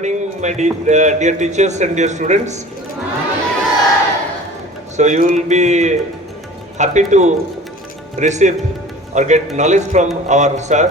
morning, my dear teachers and dear students. So you will be happy to receive or get knowledge from our sir,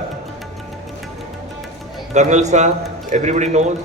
Colonel sir. Everybody knows,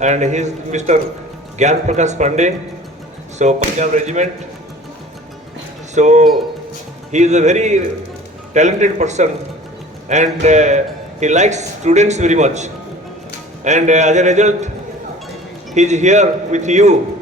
and he is Mr. Gyan Prakash Pandey. So Punjab Regiment. So he is a very talented person, and he likes students very much. And as a result, he is here with you.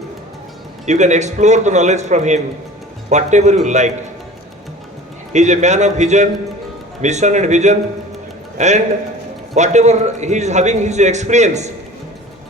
You can explore the knowledge from him, whatever you like. He is a man of vision, mission and vision, and whatever he is having his experience,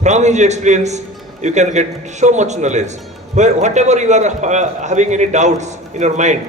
from his experience, you can get so much knowledge. Whatever you are having any doubts in your mind,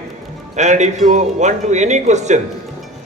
and if you want to any question,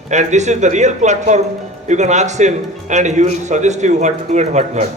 and this is the real platform, you can ask him and he will suggest you what to do and what not.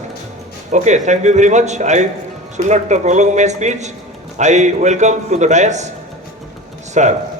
Okay, thank you very much. I should not prolong my speech. I welcome to the dais, sir.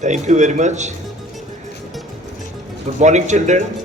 Thank you very much. Good morning, children.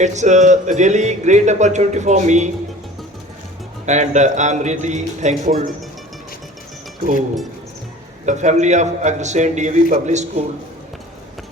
It's a really great opportunity for me, and I'm really thankful to the family of Agrasen DAV Public School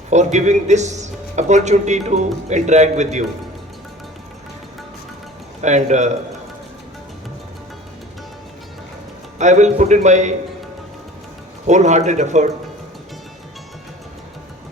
for giving this opportunity to interact with you. And I will put in my wholehearted effort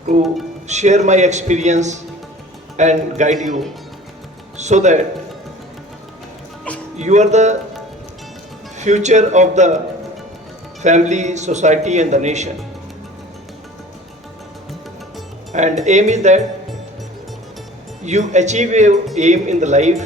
to share my experience and guide you so that you are the future of the family, society and the nation. And aim is that you achieve your aim in the life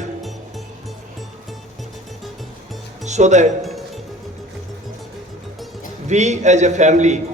so that we as a family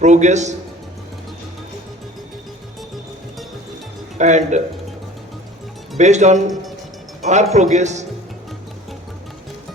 progress and based on our progress,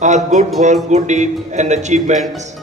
our good work, good deed and achievements,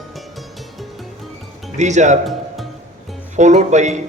these are followed by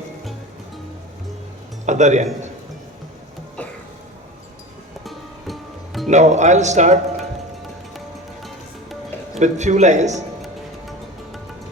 other end. Now I'll start with few lines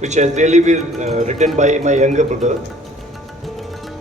which has really been written by my younger brother.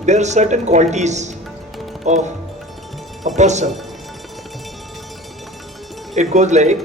There are certain qualities of a person. It goes like,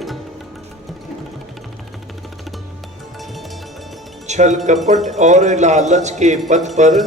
छल कपट और लालच के पथ पर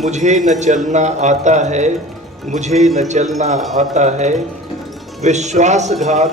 मुझे न चलना आता है, मुझे न चलना आता है, विश्वासघात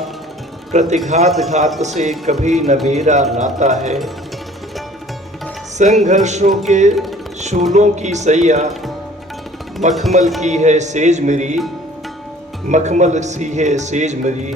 प्रतिघात घात से कभी न मेरा नाता है, संघर्षों के शूलों की सैया मखमल की है सेज मेरी, मखमल सी है सेज मेरी,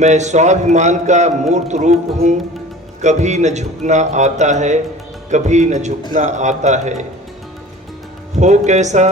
मैं स्वाभिमान का मूर्त रूप हूँ, कभी न झुकना आता है, कभी न झुकना आता है, हो कैसा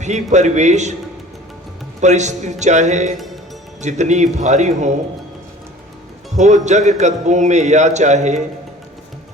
भी परिवेश परिस्थिति चाहे जितनी भारी हो जग कदमों में या चाहे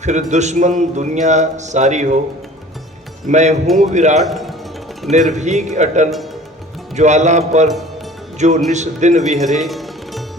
फिर दुश्मन दुनिया सारी हो, मैं हूँ विराट निर्भीक अटल ज्वाला पर जो निश दिन विहरे,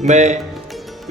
मैं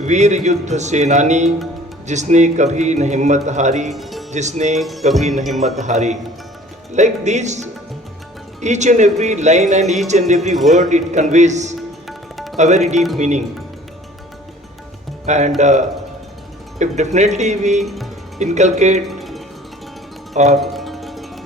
वीर युद्ध सेनानी जिसने कभी न हिम्मत हारी, जिसने कभी न हिम्मत हारी. Like these, each and every line and each and every word, it conveys a very deep meaning. And if definitely we inculcate or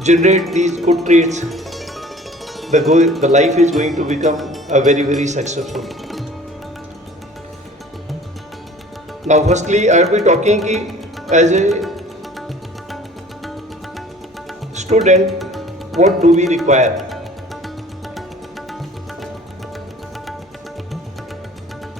generate these good traits, the life is going to become a very, very successful. Now firstly I will be talking as a student, what do we require?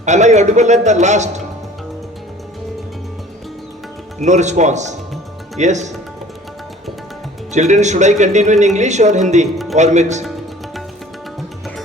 Am I audible at the last? No response. Yes? Children, should I continue in English or Hindi or mix?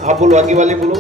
आप बोलो, आगे वाले बोलो.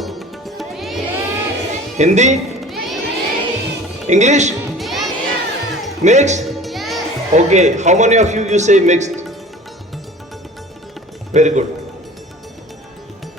Hindi? English? Mixed? Okay, how many of you say mixed? Very good.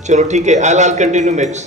चलो ठीक है, I'll continue mixed.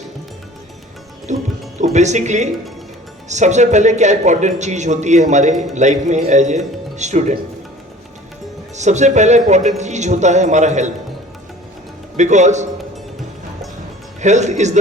तो basically सबसे पहले क्या इंपॉर्टेंट चीज होती है हमारे लाइफ में एज ए स्टूडेंट? सबसे पहला इंपॉर्टेंट चीज होता है हमारा health, because health is the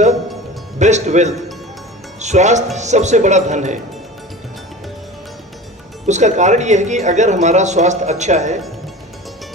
best wealth. स्वास्थ्य सबसे बड़ा धन है। उसका कारण यह है कि अगर हमारा स्वास्थ्य अच्छा है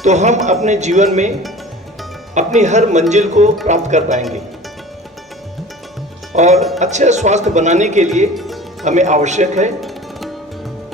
तो हम अपने जीवन में अपनी हर मंजिल को प्राप्त कर पाएंगे। और अच्छा स्वास्थ्य बनाने के लिए हमें आवश्यक है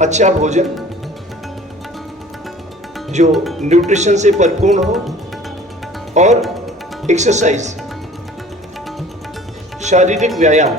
अच्छा भोजन जो न्यूट्रिशन से परिपूर्ण हो, और एक्सरसाइज, शारीरिक व्यायाम,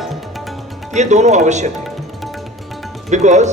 ये दोनों आवश्यक है। Because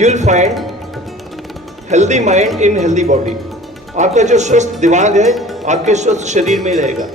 you will find healthy mind in healthy body. आपका जो स्वस्थ दिमाग है आपके स्वस्थ शरीर में रहेगा।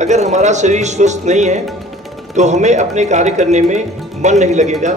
अगर हमारा शरीर स्वस्थ नहीं है तो हमें अपने कार्य करने में मन नहीं लगेगा,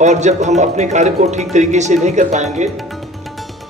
और जब हम अपने कार्य को ठीक तरीके से नहीं कर पाएंगे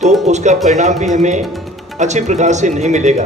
तो उसका परिणाम भी हमें अच्छी प्रकार से नहीं मिलेगा।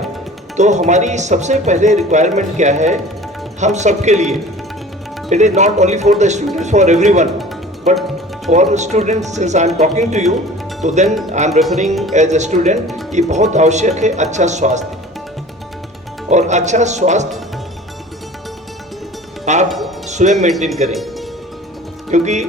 तो हमारी सबसे पहले रिक्वायरमेंट क्या है हम सबके लिए? It is not only for the students, for everyone, but for students since I am talking to you, तो then I am referring as a student. ये बहुत आवश्यक है अच्छा स्वास्थ्य। और अच्छा स्वास्थ्य आप स्वयं मेंटेन करें, क्योंकि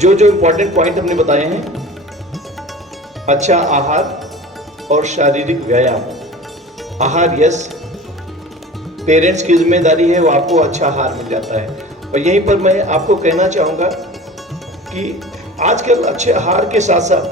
जो जो इंपॉर्टेंट पॉइंट हमने बताए हैं, अच्छा आहार और शारीरिक व्यायाम। आहार यस, पेरेंट्स की जिम्मेदारी है, वो आपको अच्छा आहार मिल जाता है। और यहीं पर मैं आपको कहना चाहूँगा कि आजकल अच्छे आहार के साथ साथ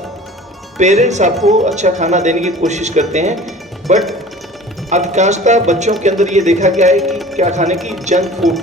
पेरेंट्स आपको अच्छा खाना देने की कोशिश करते हैं, बट अधिकांशतः बच्चों के अंदर ये देखा गया है कि क्या खाने की, जंक फूड।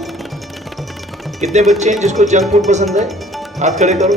कितने बच्चे हैं जिसको जंक फूड पसंद है? हाथ खड़े करो।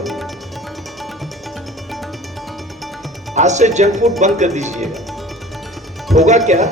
आज से जंक फूड बंद कर दीजिएगा। होगा क्या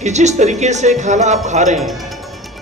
कि जिस तरीके से खाना आप खा रहे हैं,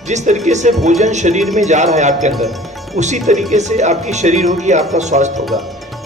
जिस तरीके से भोजन शरीर में जा रहा है आपके अंदर, उसी तरीके से आपकी शरीर होगी, आपका स्वास्थ्य होगा।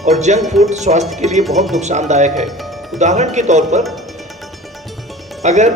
और जंक फूड स्वास्थ्य के लिए बहुत नुकसानदायक है। उदाहरण के तौर पर अगर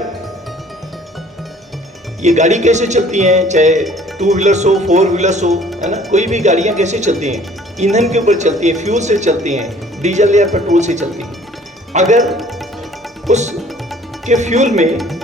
ये गाड़ी कैसे चलती हैं, चाहे टू व्हीलर्स हो, फोर व्हीलर्स हो, है ना, कोई भी गाड़ियां कैसे चलती हैं? ईंधन के ऊपर चलती हैं, फ्यूल से चलती हैं, डीजल या पेट्रोल से चलती हैं। अगर उसके फ्यूल में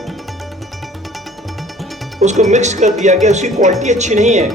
उसको मिक्स कर दिया गया, उसकी क्वालिटी अच्छी नहीं है,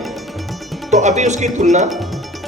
तो अभी उसकी तुलना,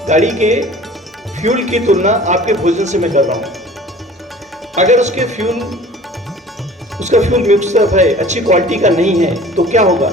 गाड़ी के फ्यूल की तुलना आपके भोजन से मैं कर रहा हूँ। अगर उसका फ्यूल मिक्सअप है, अच्छी क्वालिटी का नहीं है, तो क्या होगा?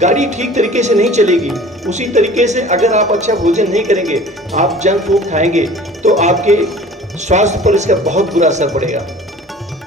गाड़ी ठीक तरीके से नहीं चलेगी। उसी तरीके से अगर आप अच्छा भोजन नहीं करेंगे, आप जंक फूड खाएंगे, तो आपके स्वास्थ्य पर इसका बहुत बुरा असर पड़ेगा,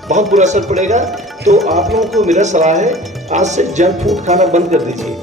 बहुत बुरा असर पड़ेगा। तो आप लोगों को मेरा सलाह है, आज से जंक फूड खाना बंद कर दीजिए।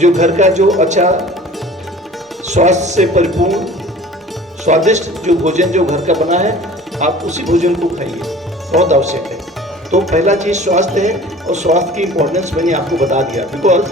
जो घर का जो अच्छा स्वास्थ्य से परिपूर्ण स्वादिष्ट जो भोजन जो घर का बना है, आप उसी भोजन को खाइए, बहुत आवश्यक है। तो पहला चीज़ स्वास्थ्य है, और स्वास्थ्य की इंपॉर्टेंस मैंने आपको बता दिया। बिकॉज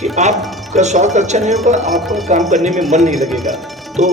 कि आपका स्वास्थ्य अच्छा नहीं होगा, आपको काम करने में मन नहीं लगेगा। तो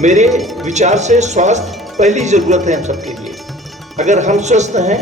मेरे विचार से स्वास्थ्य पहली ज़रूरत है हम सबके लिए। अगर हम स्वस्थ हैं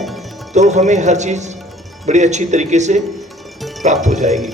तो हमें हर चीज़ बड़ी अच्छी तरीके से प्राप्त हो जाएगी।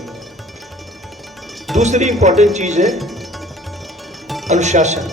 दूसरी इंपॉर्टेंट चीज़ है अनुशासन।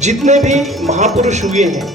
जितने भी महापुरुष हुए हैं,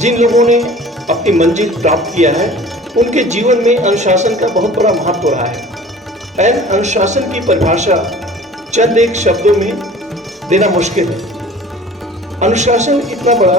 जिन लोगों ने अपनी मंजिल प्राप्त किया है, उनके जीवन में अनुशासन का बहुत बड़ा महत्व रहा है। अनुशासन की परिभाषा चंद एक शब्दों में देना मुश्किल है। अनुशासन इतना बड़ा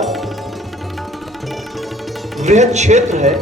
वृहद क्षेत्र है,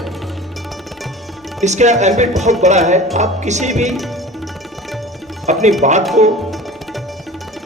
इसका एम्बिट बहुत बड़ा है। आप किसी भी अपनी बात को,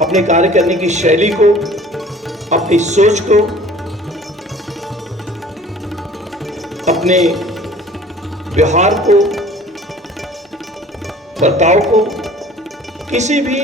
अपने कार्य करने की शैली को, अपनी सोच को, अपने व्यवहार को, बर्ताव को, किसी भी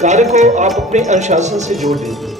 कार्य को आप अपने अनुशासन से जोड़ दीजिए।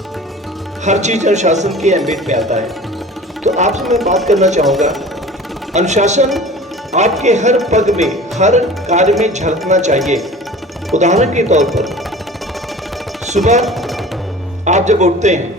हर चीज अनुशासन के एम्बिट में आता है। तो आपसे मैं बात करना चाहूँगा, अनुशासन आपके हर पग में, हर कार्य में झलकना चाहिए। उदाहरण के तौर पर सुबह आप जब उठते हैं,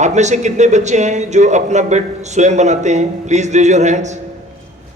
आप में से कितने बच्चे हैं जो अपना बेड स्वयं बनाते हैं? Please raise your hands.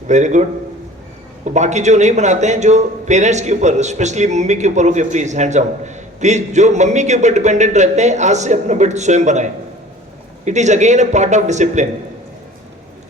Very good. बाकी जो नहीं बनाते हैं, जो पेरेंट्स के ऊपर, स्पेशली मम्मी के ऊपर, okay please hands down. Please जो मम्मी के ऊपर डिपेंडेंट रहते हैं, आज से अपना बेड स्वयं बनाएं। It is again a part of discipline.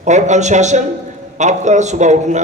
और अनुशासन आपका सुबह उठना,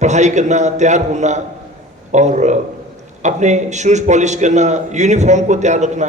पढ़ाई करना, तैयार होना और अपने शूज पॉलिश करना, यूनिफॉर्म को तैयार रखना,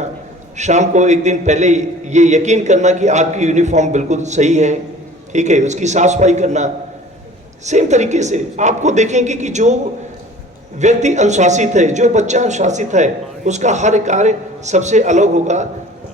शाम को एक दिन पहले ये यकीन करना कि आपकी यूनिफॉर्म बिल्कुल सही है, ठीक है, उसकी साफ सफाई करना। सेम तरीके से आपको देखेंगे कि जो व्यक्ति अनुशासित है, जो बच्चा अनुशासित है, उसका हर कार्य सबसे अलग होगा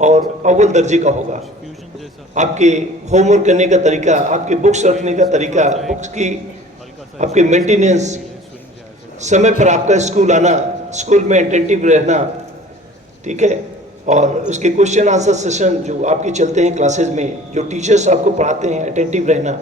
और अव्वल दर्जे का होगा। आपके होमवर्क करने का तरीका, आपके बुक्स रखने का तरीका, बुक्स की आपके मेंटेनेंस, समय पर आपका स्कूल आना, स्कूल में अटेंटिव रहना, ठीक है, और उसके क्वेश्चन आंसर सेशन जो आपके चलते हैं क्लासेस में, जो टीचर्स आपको पढ़ाते हैं, अटेंटिव रहना,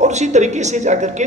और उसी तरीके से जाकर के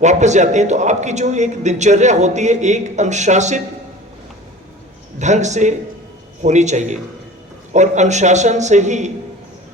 वापस जाते हैं। तो आपकी जो एक दिनचर्या होती है, एक अनुशासित ढंग से होनी चाहिए। और अनुशासन से ही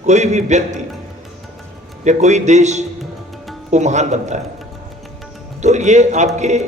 कोई भी व्यक्ति या कोई देश वो महान बनता है। तो ये आपके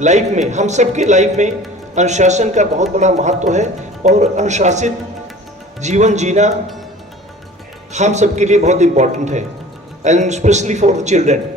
लाइफ में, हम सबके लाइफ में अनुशासन का बहुत बड़ा महत्व है और अनुशासित जीवन जीना हम सबके लिए बहुत इंपॉर्टेंट है, and specially for the children.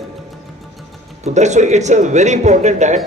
So that's why it's a very important that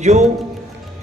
you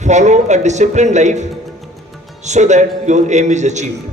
follow a disciplined life so that your aim is achieved.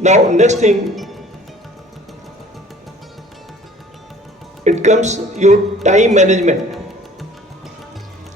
Now next thing, it comes your time management.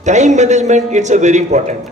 Time management, it's a very important.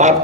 आप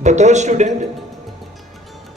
बतौर student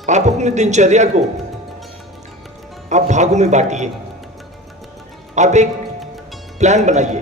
आप अपनी दिनचर्या को आप भागों में बांटिए। आप एक प्लान बनाइए,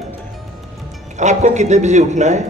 आपको कितने बजे उठना है,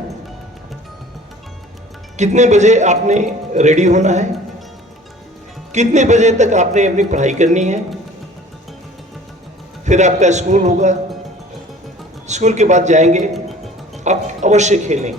कितने बजे आपने रेडी होना है, कितने बजे तक आपने अपनी पढ़ाई करनी है, फिर आपका स्कूल होगा, स्कूल के बाद जाएंगे, आप अवश्य खेलें।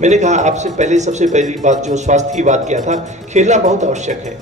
मैंने कहा आपसे पहले, सबसे पहली बात जो स्वास्थ्य की बात किया था, खेलना बहुत आवश्यक है।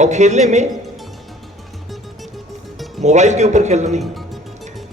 और खेलने में मोबाइल के ऊपर खेलना नहीं,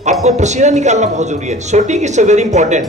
आपको पसीना निकालना बहुत जरूरी है। Sweating is very important,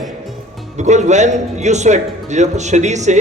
because when you sweat, जब शरीर से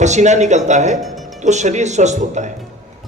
पसीना निकलता है तो शरीर स्वस्थ होता है।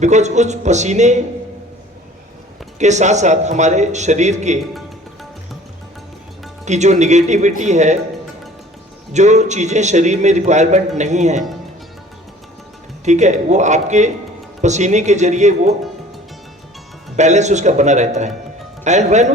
बिकॉज उस पसीने के साथ साथ हमारे शरीर की जो निगेटिविटी है, जो चीजें शरीर में रिक्वायरमेंट नहीं है, ठीक है, वो आपके पसीने के जरिए वो बैलेंस उसका बना रहता है। And when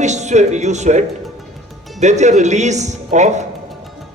you sweat, there is a release of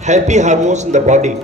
happy hormones in the body.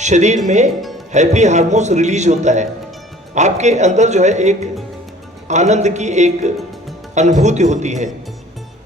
शरीर में हैप्पी हार्मोन्स रिलीज होता है, आपके अंदर जो है एक आनंद की एक अनुभूति होती है।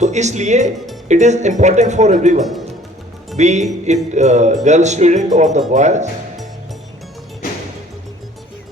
तो इसलिए it is important for everyone, B it girl student और द बॉयज।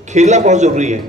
खेलना बहुत जरूरी है,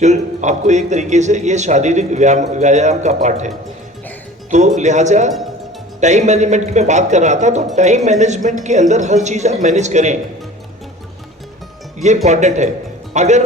जो आपको एक तरीके से ये शारीरिक व्यायाम का पार्ट है। तो लिहाजा टाइम मैनेजमेंट की मैं बात कर रहा था, तो टाइम मैनेजमेंट के अंदर हर चीज आप मैनेज करें, ये इंपॉर्टेंट है। अगर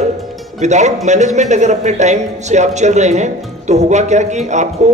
विदाउट मैनेजमेंट अगर अपने टाइम से आप चल रहे हैं तो होगा क्या कि आपको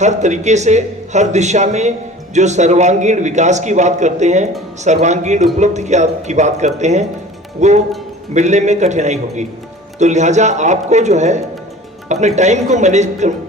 हर तरीके से, हर दिशा में जो सर्वांगीण विकास की बात करते हैं, सर्वांगीण उपलब्धि की बात करते हैं, वो मिलने में कठिनाई होगी। तो लिहाजा आपको जो है अपने टाइम को मैनेज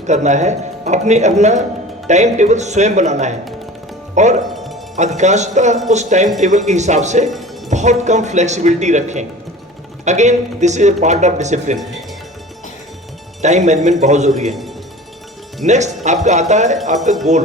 करना है, अपना टाइम टेबल स्वयं बनाना है, और अधिकांशतः उस टाइम टेबल के हिसाब से बहुत कम फ्लेक्सिबिलिटी रखें। Again this is a part of discipline. Time management बहुत जरूरी है। नेक्स्ट आपका आता है आपका गोल।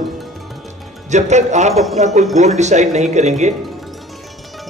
जब तक आप अपना कोई गोल डिसाइड नहीं करेंगे,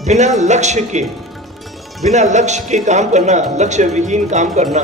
बिना लक्ष्य के काम करना, लक्ष्य विहीन काम करना,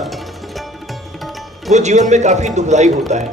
वो जीवन में काफी दुखदायी होता है।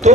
तो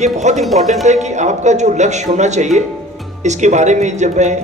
ये बहुत इंपॉर्टेंट है कि आपका जो लक्ष्य होना चाहिए, इसके बारे में जब मैं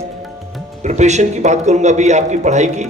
प्रिपरेशन की बात करूंगा भी आपकी पढ़ाई की,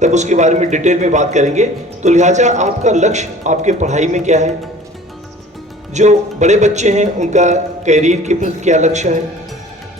तब उसके बारे में डिटेल में बात करेंगे। तो लिहाजा आपका लक्ष्य आपके पढ़ाई में क्या है, जो बड़े बच्चे हैं उनका कैरियर के प्रति क्या लक्ष्य है,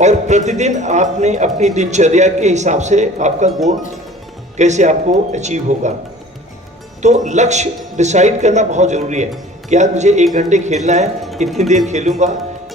और प्रतिदिन आपने अपनी दिनचर्या के हिसाब से आपका गोल कैसे आपको अचीव होगा। तो लक्ष्य डिसाइड करना बहुत ज़रूरी है कि आज मुझे 1 घंटे खेलना है, इतनी देर खेलूँगा,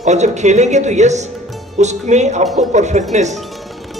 और जब खेलेंगे तो यस उसमें आपको परफेक्टनेस,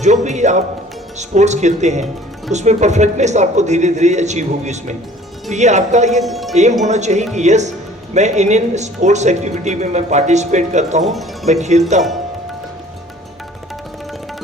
जो भी आप स्पोर्ट्स खेलते हैं उसमें परफेक्टनेस आपको धीरे धीरे अचीव होगी उसमें। तो ये आपका ये एम होना चाहिए कि यस मैं इन स्पोर्ट्स एक्टिविटी में मैं पार्टिसिपेट करता हूँ, मैं खेलता हूँ।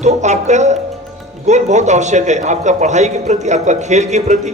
तो आपका गोल बहुत आवश्यक है, आपका पढ़ाई के प्रति, आपका खेल के प्रति,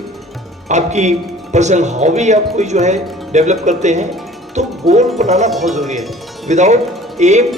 आपकी पर्सनल हॉबी आप कोई जो है डेवलप करते हैं, तो गोल बनाना बहुत ज़रूरी है। विदाउट एम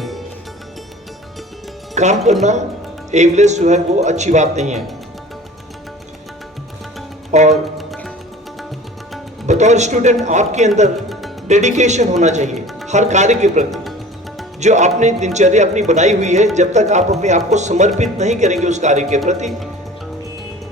काम करना, एमलेस जो है वो अच्छी बात नहीं है। और बतौर स्टूडेंट आपके अंदर डेडिकेशन होना चाहिए हर कार्य के प्रति। जो आपने दिनचर्या अपनी बनाई हुई है, जब तक आप अपने आप को समर्पित नहीं करेंगे उस कार्य के प्रति,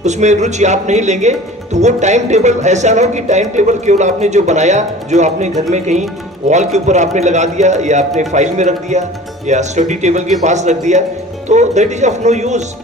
उसमें रुचि आप नहीं लेंगे, तो वो टाइम टेबल ऐसा ना हो कि टाइम टेबल केवल आपने जो बनाया, जो आपने घर में कहीं वॉल के ऊपर आपने लगा दिया या अपने फाइल में रख दिया या स्टडी टेबल के पास रख दिया, तो that is of no use.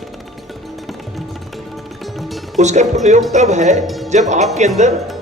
उसका प्रयोग तब है जब आपके अंदर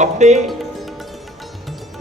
अपने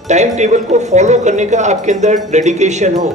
टाइम टेबल को फॉलो करने का आपके अंदर डेडिकेशन हो।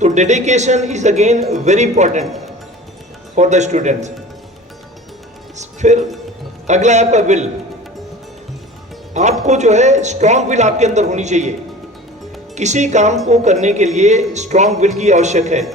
तो dedication is again very important for the students. फिर अगला है आपका विल। आपको जो है स्ट्रांग विल आपके अंदर होनी चाहिए। किसी काम को करने के लिए स्ट्रांग विल की आवश्यक है।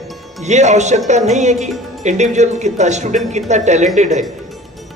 ये आवश्यकता नहीं है कि इंडिविजुअल कितना, स्टूडेंट कितना टैलेंटेड है।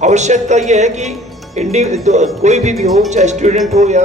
आवश्यकता यह है कि कोई भी हो, चाहे स्टूडेंट हो या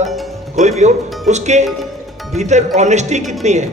कोई भी हो, उसके भीतर ऑनेस्टी कितनी है।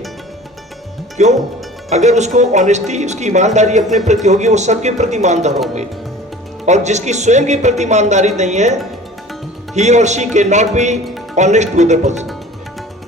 क्यों? अगर उसको ऑनेस्टी, उसकी ईमानदारी अपने प्रति होगी, वो सबके प्रति ईमानदार होंगे। और जिसकी स्वयं के प्रति ईमानदारी नहीं है, he or she cannot be honest with the person.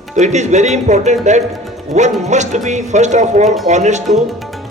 So it is very important that one must be first of all honest to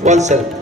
oneself.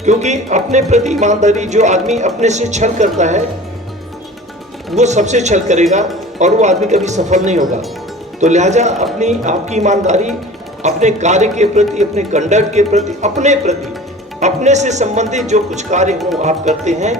क्योंकि अपने प्रति ईमानदारी, जो आदमी अपने से छल करता है वो सबसे छल करेगा और वो आदमी कभी सफल नहीं होगा। तो लिहाजा आपकी ईमानदारी अपने कार्य के प्रति, अपने कंडक्ट के प्रति, अपने से संबंधित जो कुछ कार्य हो आप करते हैं,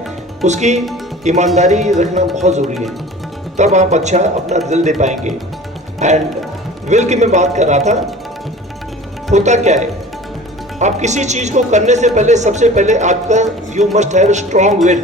उसकी ईमानदारी रखना बहुत ज़रूरी है। तब आप अच्छा अपना दिल दे पाएंगे। एंड विल की मैं बात कर रहा था। होता क्या है, आप किसी चीज को करने से पहले सबसे पहले आपका you must have strong will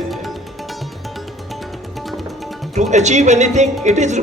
to achieve anything. It is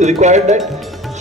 required that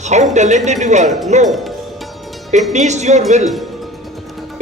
how talented you are, no, it needs your will,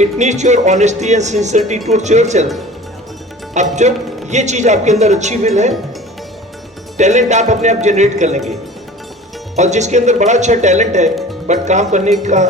it needs your honesty and sincerity towards yourself. अब जब ये चीज आपके अंदर अच्छी विल है, टैलेंट आप अपने आप जनरेट कर लेंगे। और जिसके अंदर बड़ा अच्छा टैलेंट है बट काम करने का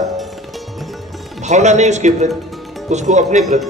भावना नहीं उसके प्रति, उसको अपने प्रति,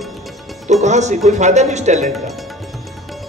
तो कहाँ से, कोई फायदा नहीं उस टैलेंट का।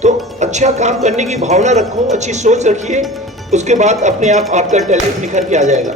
तो अच्छा काम करने की भावना रखो, अच्छी सोच रखिए, उसके बाद अपने आप आपका टैलेंट निखर के आ जाएगा,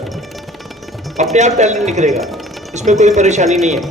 अपने आप टैलेंट निखरेगा, इसमें कोई परेशानी नहीं है।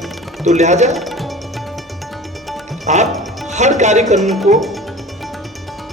तो लिहाजा आप हर कार्यक्रम को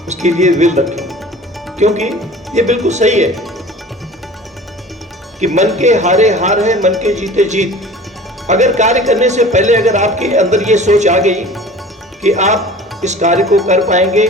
उसके लिए विल रखें, क्योंकि ये बिल्कुल सही है कि मन के हारे हार है, मन के जीते जीत। अगर कार्य करने से पहले अगर आपके अंदर ये सोच आ गई कि आप इस कार्य को कर पाएंगे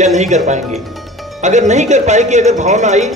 या नहीं कर पाएंगे, अगर नहीं कर पाएंगे, अगर भावना आई,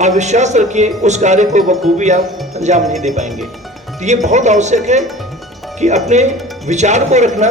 आप विश्वास रखिए उस कार्य को बखूबी आप अंजाम नहीं दे पाएंगे। तो ये बहुत आवश्यक है कि अपने विचार को रखना,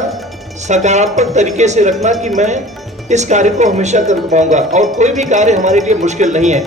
सकारात्मक तरीके से रखना कि मैं इस कार्य को हमेशा कर पाऊंगा। और कोई भी कार्य हमारे लिए मुश्किल नहीं है,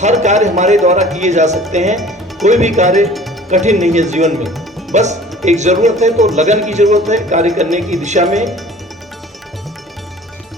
हर कार्य हमारे द्वारा किए जा सकते हैं, कोई भी कार्य कठिन नहीं है जीवन में। बस एक जरूरत है, तो लगन की जरूरत है कार्य करने की दिशा में,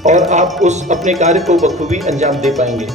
और आप उस अपने कार्य को बखूबी अंजाम दे पाएंगे।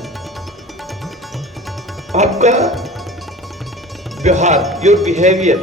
आपका व्यवहार, योर बिहेवियर,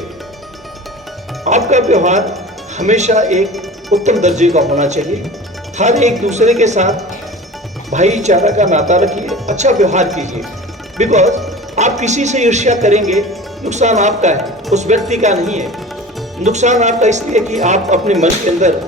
आपका व्यवहार हमेशा एक उत्तम दर्जे का होना चाहिए। हर एक दूसरे के साथ भाईचारा का नाता रखिए, अच्छा व्यवहार कीजिए। बिकॉज आप किसी से ईर्ष्या करेंगे, नुकसान आपका है, उस व्यक्ति का नहीं है। नुकसान आपका इसलिए कि आप अपने मन के अंदर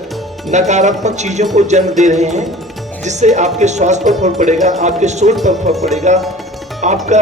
नकारात्मक चीजों को जन्म दे रहे हैं, जिससे आपके स्वास्थ्य पर फर्क पड़ेगा, आपके सोच पर फर्क पड़ेगा, आपका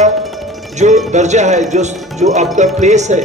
जो दर्जा है, जो आपका प्लेस है,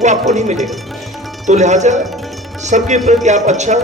वो आपको नहीं मिलेगा। तो लिहाजा सबके प्रति आप अच्छा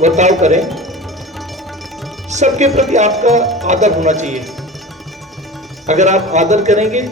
बर्ताव करें, सबके प्रति आपका आदर होना चाहिए। अगर आप आदर करेंगे,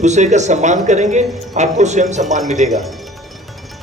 दूसरे का सम्मान करेंगे, आपको स्वयं सम्मान मिलेगा।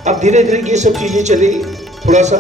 अब धीरे धीरे ये सब चीजें चली थोड़ा सा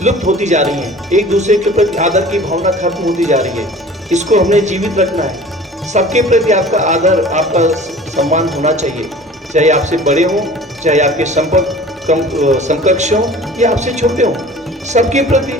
लुप्त होती जा रही हैं, एक दूसरे के प्रति आदर की भावना खत्म होती जा रही है। इसको हमने जीवित रखना है। सबके प्रति आपका आदर, आपका सम्मान होना चाहिए, चाहे आपसे बड़े हों, चाहे आपके समकक्ष हों या आपसे छोटे हों। सबके प्रति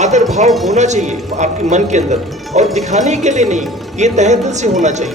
आदर भाव होना चाहिए आपके मन के अंदर, और दिखाने के लिए नहीं, ये तहे दिल से होना चाहिए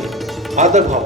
आदर भाव।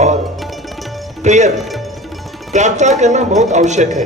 और प्रेयर, प्रार्थना करना बहुत आवश्यक है।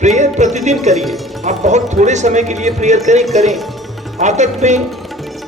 प्रेयर प्रतिदिन करिए। आप बहुत थोड़े समय के लिए प्रेयर करें। आदत में,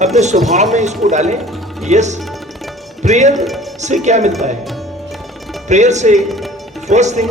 अपने स्वभाव में इसको डालें। यस, प्रेयर से क्या मिलता है? प्रेयर से फर्स्ट थिंग,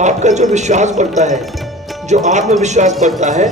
आपका जो विश्वास बढ़ता है, जो आत्मविश्वास बढ़ता है।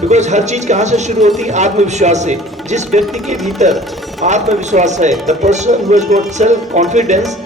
बिकॉज हर चीज कहां से शुरू होती है? आत्मविश्वास से। जिस व्यक्ति के भीतर आत्मविश्वास है, the person who has got self confidence,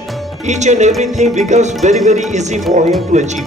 each and everything becomes very very easy for him to achieve.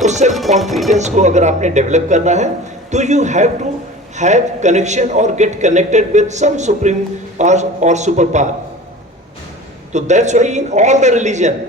तो सेल्फ कॉन्फिडेंस को अगर आपने डेवलप करना है, तो you have to have connection और get connected with some supreme power और super power. तो that's why in all the religion,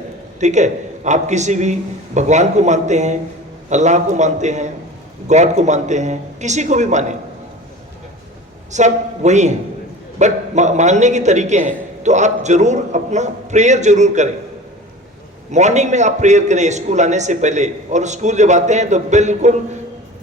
ठीक है, आप किसी भी भगवान को मानते हैं, अल्लाह को मानते हैं, गॉड को मानते हैं, किसी को भी माने, सब वही हैं, बट मानने के तरीके हैं। तो आप जरूर अपना प्रेयर जरूर करें। मॉर्निंग में आप प्रेयर करें स्कूल आने से पहले, और स्कूल जब आते हैं तो बिल्कुल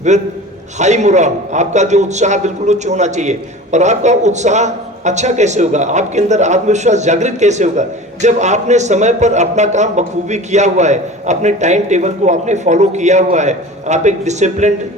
विद हाई मोरल, आपका जो उत्साह बिल्कुल उच्च होना चाहिए। और आपका उत्साह अच्छा कैसे होगा? आपके अंदर आत्मविश्वास जागृत कैसे होगा? जब आपने समय पर अपना काम बखूबी किया हुआ है, अपने टाइम टेबल को आपने फॉलो किया हुआ है, आप एक डिसिप्लिन्ड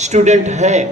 स्टूडेंट हैं,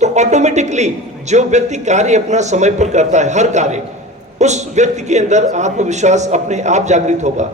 तो ऑटोमेटिकली जो व्यक्ति कार्य अपना समय पर करता है, हर कार्य, उस व्यक्ति के अंदर आत्मविश्वास अपने आप जागृत होगा।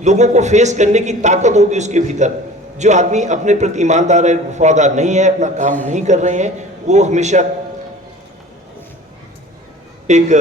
लोगों को फेस करने की ताकत होगी उसके भीतर। जो आदमी अपने प्रति ईमानदार है, वफादार नहीं है, अपना काम नहीं कर रहे हैं, वो हमेशा एक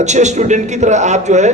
अच्छे स्टूडेंट की तरह आप जो है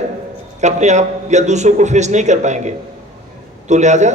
अपने आप या दूसरों को फेस नहीं कर पाएंगे। तो लिहाजा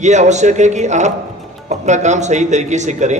ये आवश्यक है कि आप अपना काम सही तरीके से करें।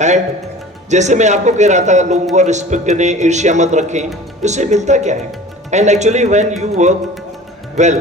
एंड जैसे मैं आपको कह रहा था, लोगों को रिस्पेक्ट करें, ईर्ष्या मत रखें, उससे मिलता क्या है? And actually when you work well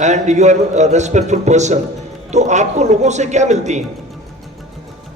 and you are a respectful person, तो आपको लोगों से क्या मिलती हैं?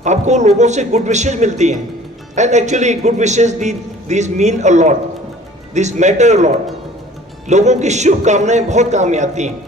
आपको लोगों से गुड विशेज मिलती हैं। And actually good wishes these mean a lot, this matter a lot. लोगों की शुभकामनाएं बहुत काम में आती हैं,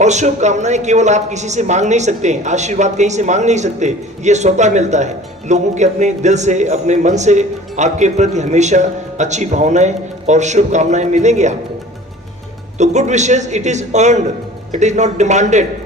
और शुभकामनाएं केवल आप किसी से मांग नहीं सकते हैं, आशीर्वाद कहीं से मांग नहीं सकते, ये स्वतः मिलता है। लोगों के अपने दिल से, अपने मन से आपके प्रति हमेशा अच्छी भावनाएं और शुभकामनाएं मिलेंगी आपको। तो good wishes, it is earned, it is not demanded,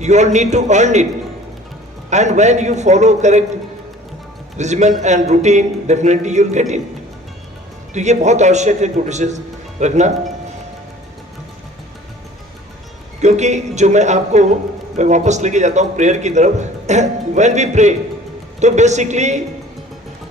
you all need to earn it, and when you follow correct regimen and routine, definitely you'll get it. तो ये बहुत आवश्यक है गुड विशेज रखना, क्योंकि जो मैं वापस लेके जाता हूँ प्रेयर की तरफ। when we pray, तो basically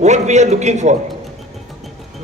what we are looking for,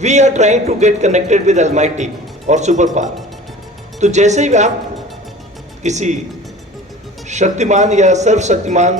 we are trying to get connected with Almighty और सुपर पावर। तो जैसे ही आप किसी शक्तिमान या सर्वशक्तिमान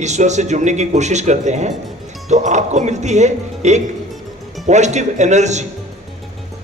ईश्वर से जुड़ने की कोशिश करते हैं, तो आपको मिलती है एक पॉजिटिव एनर्जी,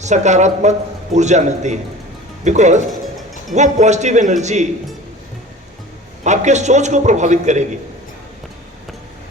सकारात्मक ऊर्जा मिलती है। बिकॉज वो पॉजिटिव एनर्जी आपके सोच को प्रभावित करेगी,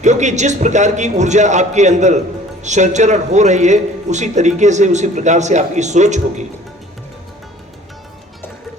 क्योंकि जिस प्रकार की ऊर्जा आपके अंदर संचरण हो रही है, उसी तरीके से, उसी प्रकार से आपकी सोच होगी।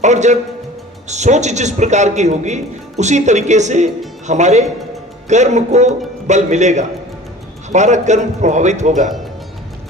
और जब सोच जिस प्रकार की होगी, उसी तरीके से हमारे कर्म को बल मिलेगा, हमारा कर्म प्रभावित होगा।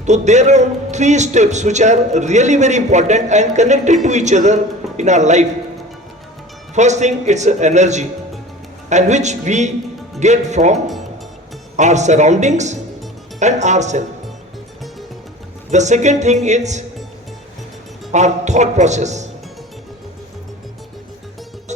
तो there are 3 steps which are really very important and connected to each other in our life. First thing, it's energy, and which we get from our surroundings, and ourselves. The second thing is our thought process.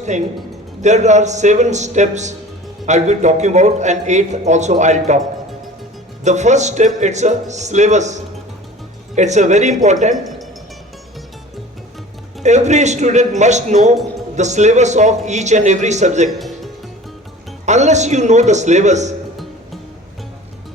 Thing, there are 7 steps I'll be talking about, and 8th also I'll talk. The first step, it's a syllabus. It's a very important. Every student must know the syllabus of each and every subject. Unless you know the syllabus,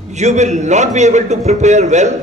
you will not be able to prepare well,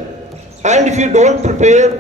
and if you don't prepare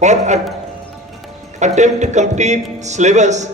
or attempt to complete syllabus,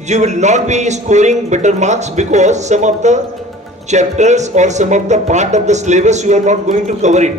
you will not be scoring better marks, because some of the chapters or some of the part of the syllabus you are not going to cover it.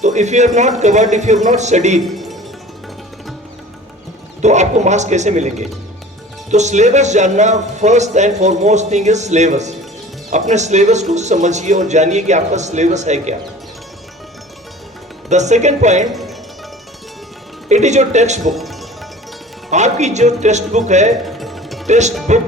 So if you have not covered, if you have not studied, तो आपको marks कैसे मिलेंगे? तो syllabus जानना, first and foremost thing is syllabus. अपने syllabus को समझिए और जानिए कि आपका सिलेबस है क्या. The second point, it is your text book. आपकी जो टेक्स्ट बुक है, text book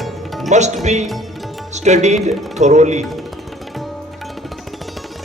must be studied thoroughly.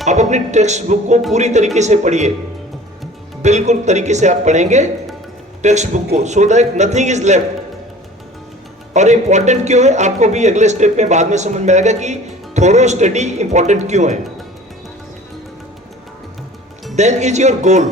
आप अपनी टेक्स्ट बुक को पूरी तरीके से पढ़िए, बिल्कुल तरीके से आप पढ़ेंगे टेक्स्ट बुक को, सो दैट नथिंग इज लेफ्ट. और इंपॉर्टेंट क्यों है, आपको भी अगले स्टेप में बाद में समझ में आएगा कि थोरो स्टडी इंपॉर्टेंट क्यों है. Then is your goal.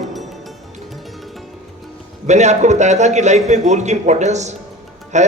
मैंने आपको बताया था कि लाइफ में गोल की इंपॉर्टेंस है.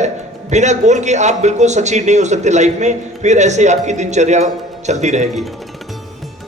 बिना गोल के आप बिल्कुल सक्सीड नहीं हो सकते लाइफ में, फिर ऐसे आपकी दिनचर्या चलती रहेगी.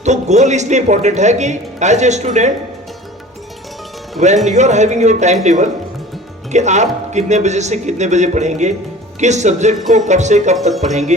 तो गोल इसलिए इंपॉर्टेंट है कि as a student when you are having your time table, कि आप कितने बजे से कितने बजे पढ़ेंगे, किस सब्जेक्ट को कब से कब तक पढ़ेंगे.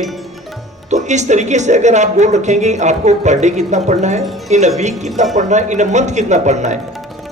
तो इस तरीके से अगर आप गोल रखेंगे, आपको पर डे कितना पढ़ना है, इन अ वीक कितना पढ़ना है, इन अ मंथ कितना पढ़ना है,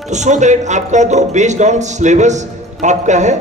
तो सो दैट आपका तो बेस्ड ऑन सिलेबस आपका है,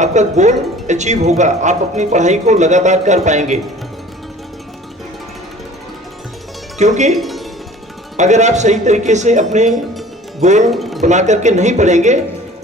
आपका गोल अचीव होगा, आप अपनी पढ़ाई को लगातार कर पाएंगे. क्योंकि अगर आप सही तरीके से अपने गोल बना करके नहीं पढ़ेंगे,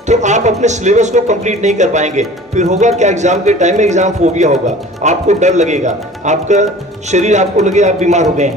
तो आप अपने सिलेबस को कंप्लीट नहीं कर पाएंगे. फिर होगा क्या, एग्जाम के टाइम में एग्जाम फोबिया होगा, आपको डर लगेगा, आपका शरीर आपको लगे आप बीमार हो गए.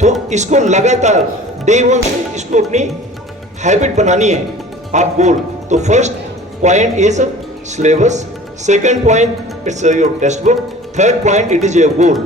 तो इसको लगातार डे 1 से इसको अपनी हैबिट बनानी है आप गोल. तो first point is syllabus, second point it's your text book, third point it is your goal,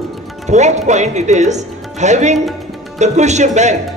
fourth point it is having the question bank.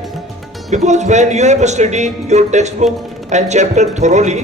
Because when you have studied your textbook and chapter thoroughly,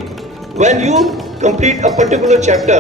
when you complete a particular chapter,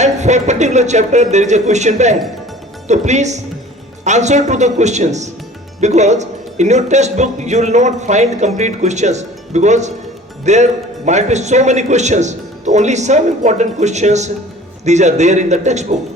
and for particular chapter there is a question bank, so please answer to the questions, because in your textbook you will not find complete questions, because there might be so many questions, so only some important questions these are there in the textbook.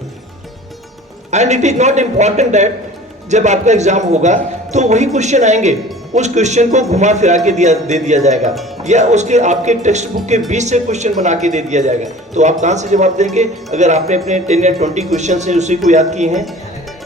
And it is not important that जब आपका exam होगा तो वही question आएंगे, उस question को घुमा फिरा के दे दिया जाएगा, या उसके आपके टेक्स्ट बुक के बीच से क्वेश्चन बना के दे दिया जाएगा. तो आप कहां से जवाब देंगे अगर आपने अपने 10 या 20 क्वेश्चन से उसी को याद किए हैं.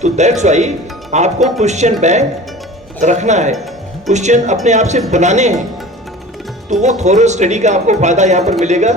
तो दैट्स वाई आपको क्वेश्चन बैंक रखना है, क्वेश्चन अपने आप से बनाने हैं. तो वो थोरो स्टडी का आपको फायदा यहाँ पर मिलेगा,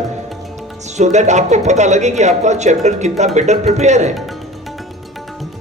सो दैट आपको पता लगे कि आपका चैप्टर कितना बेटर प्रिपेयर है.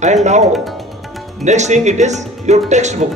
And now next thing, it is your textbook.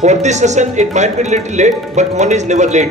For this session it might be little late, but one is never late.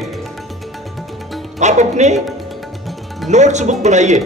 आप अपने नोट्स बुक बनाइए.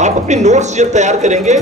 आप अपनी नोट्स जब तैयार करेंगे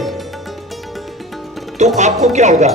तो आपको क्या होगा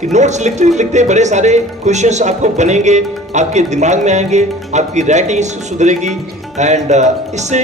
कि नोट्स लिखते लिखते बड़े सारे क्वेश्चंस आपको बनेंगे, आपके दिमाग में आएंगे, आपकी राइटिंग सुधरेगी. एंड इससे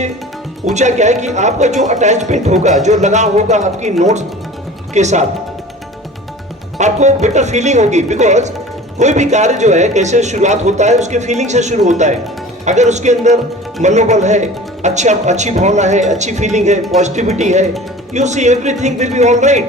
ऊंचा क्या है कि आपका जो अटैचमेंट होगा, जो लगाव होगा आपकी नोट्स के साथ, आपको बेटर फीलिंग होगी. बिकॉज कोई भी कार्य जो है कैसे शुरुआत होता है, उसके फीलिंग से शुरू होता है. अगर उसके अंदर मनोबल है, अच्छी भावना है, अच्छी फीलिंग है, पॉजिटिविटी है, you see everything will be all right.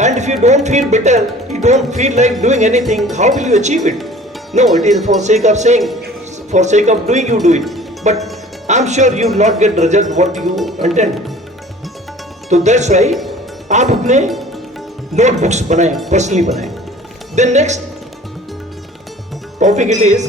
And if you don't feel better, you don't feel like doing anything, how will you achieve it? No, it is for sake of saying, for sake of doing you do it, but I am sure you will not get result what you intend. तो that's why आप अपने notebooks बनाएं, personally बनाएं. Then next topic it is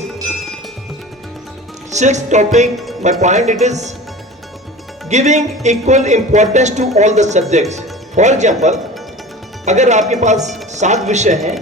6th topic, my point it is giving equal importance to all the subjects. For example, अगर आपके पास 7 विषय हैं,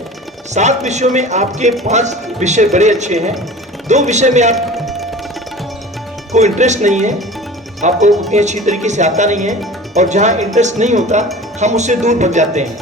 7 विषयों में आपके 5 विषय बड़े अच्छे हैं, 2 विषय में आपको इंटरेस्ट नहीं है, आपको उतनी अच्छी तरीके से आता नहीं है, और जहाँ इंटरेस्ट नहीं होता हम उससे दूर भग जाते हैं।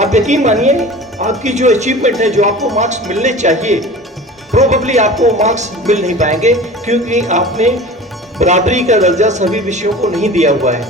आप यकीन मानिए, आपकी जो अचीवमेंट है, जो आपको मार्क्स मिलने चाहिए, प्रोबेबली आपको मार्क्स मिल नहीं पाएंगे, क्योंकि आपने बराबरी का दर्जा सभी विषयों को नहीं दिया हुआ है।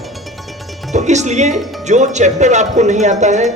तो इसलिए जो चैप्टर आपको नहीं आता है,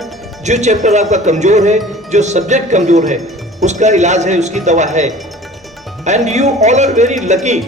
जो चैप्टर आपका कमजोर है, जो सब्जेक्ट कमजोर है, उसका इलाज है, उसकी दवा है। And you all are very lucky.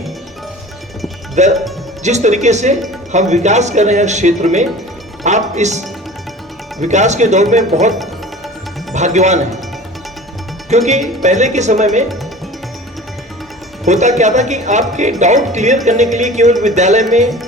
जिस तरीके से हम विकास कर रहे हैं क्षेत्र में, आप इस विकास के दौर में बहुत भाग्यवान हैं, क्योंकि पहले के समय में होता क्या था कि आपके डाउट क्लियर करने के लिए केवल विद्यालय में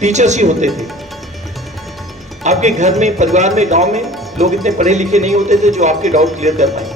टीचर्स ही होते थे। आपके घर में, परिवार में, गांव में लोग इतने पढ़े लिखे नहीं होते थे जो आपके डाउट क्लियर कर पाए।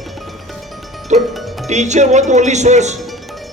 तो teacher was the only source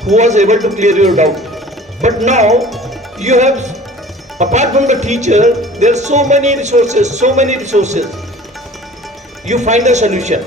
who was able to clear your doubt. But now you have, apart from the teacher, there are so many resources, you find a solution.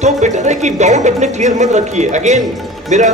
तो better है कि doubt अपने clear मत रखिए। Again मेरा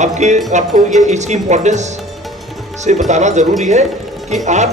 आपको ये इसकी इंपॉर्टेंस से बताना जरूरी है कि आप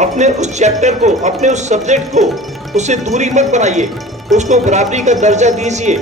अपने उस चैप्टर को, अपने उस सब्जेक्ट को, उससे दूरी मत बनाइए, उसको बराबरी का दर्जा दीजिए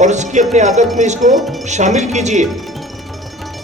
और उसकी अपनी आदत में इसको शामिल कीजिए।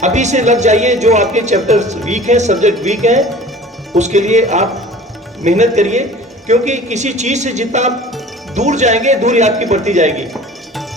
अभी से लग जाइए। जो आपके चैप्टर्स वीक हैं, सब्जेक्ट वीक हैं, उसके लिए आप मेहनत करिए, क्योंकि किसी चीज से जितना आप दूर जाएंगे, दूरी आपकी बढ़ती जाएगी,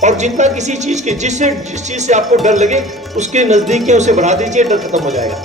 और जितना किसी चीज के जिस चीज से आपको डर लगे, उसके नजदीक उसे बढ़ा दीजिए, डर खत्म हो जाएगा।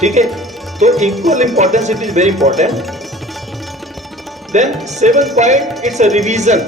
ठीक है, तो equal importance, it is very important. Then 7th point, it's a revision.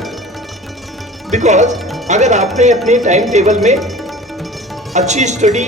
Because अगर आपने अपने टाइम टेबल में अच्छी स्टडी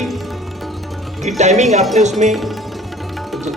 की टाइमिंग आपने उसमें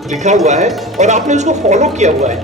लिखा हुआ है और आपने उसको फॉलो किया हुआ है,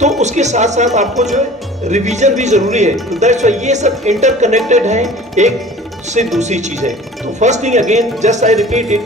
तो उसके साथ साथ आपको जो है रिवीजन भी जरूरी है। तो दैट्स व्हाई ये सब इंटरकनेक्टेड हैं, एक से दूसरी चीज है। तो first thing, again just I repeat it,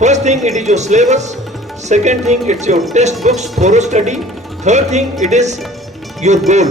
first thing it is your syllabus, second thing it's your textbooks, thorough study, third thing it is your goal,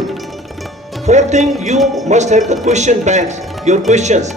fourth thing you must have the question bank, your questions,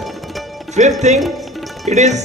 fifth thing it is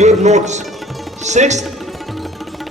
your notes, sixth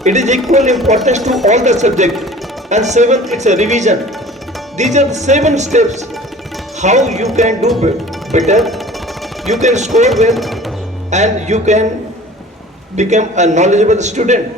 it is equal importance to all the subject, and seventh it's a revision. These are the 7 steps how you can do better, you can score well, and you can become a knowledgeable student.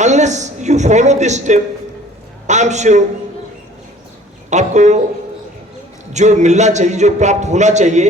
Unless you follow this step, I am sure आपको जो मिलना चाहिए, जो प्राप्त होना चाहिए,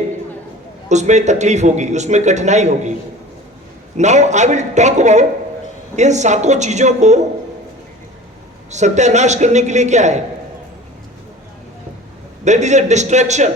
उसमें तकलीफ होगी, उसमें कठिनाई होगी। Now I will talk about इन 7 चीजों को सत्यानाश करने के लिए क्या है। That is a distraction.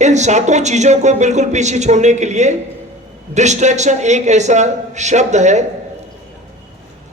इन 7 चीजों को बिल्कुल पीछे छोड़ने के लिए डिस्ट्रैक्शन एक ऐसा शब्द है,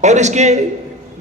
और इसके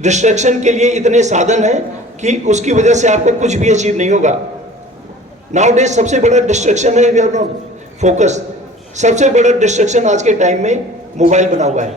डिस्ट्रैक्शन के लिए इतने साधन हैं कि उसकी वजह से आपको कुछ भी अचीव नहीं होगा। नाउडेज सबसे बड़ा डिस्ट्रैक्शन है फोकस। सबसे बड़ा डिस्ट्रैक्शन आज के टाइम में मोबाइल बना हुआ है।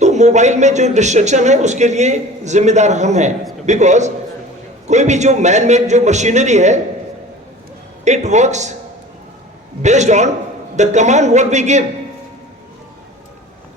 तो मोबाइल में जो डिस्ट्रैक्शन है उसके लिए जिम्मेदार हम हैं, बिकॉज कोई भी जो मैन मेड जो मशीनरी है, it works based on the command what we give,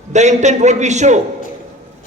the intent what we show.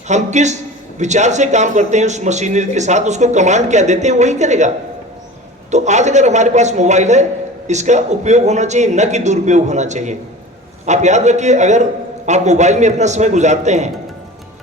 हम किस विचार से काम करते हैं उस मशीनरी के साथ, उसको कमांड क्या देते हैं वही करेगा। तो आज अगर हमारे पास मोबाइल है, इसका उपयोग होना चाहिए, न कि दुरुपयोग होना चाहिए। आप याद रखिए, अगर आप मोबाइल में अपना समय गुजारते हैं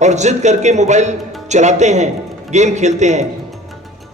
और जिद करके मोबाइल चलाते हैं, गेम खेलते हैं,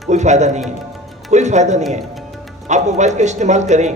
कोई फायदा नहीं है, कोई फायदा नहीं है। आप मोबाइल का इस्तेमाल करें,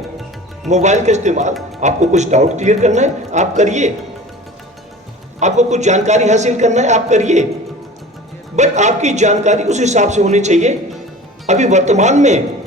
मोबाइल का इस्तेमाल, आपको कुछ डाउट क्लियर करना है आप करिए, आपको कुछ जानकारी हासिल करना है आप करिए, बट आपकी जानकारी उस हिसाब से होनी चाहिए। अभी वर्तमान में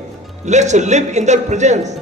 let's live in the presence.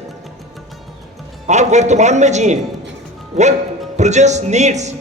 आप वर्तमान में जिए, what presence needs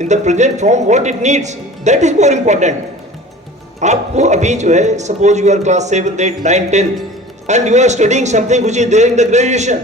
in the present from what it needs, that is more important. आपको अभी जो है, suppose you are class 7th 8th 9th 10th and you are studying something which is there in the graduation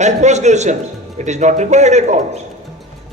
and post graduation, it is not required at all.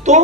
तो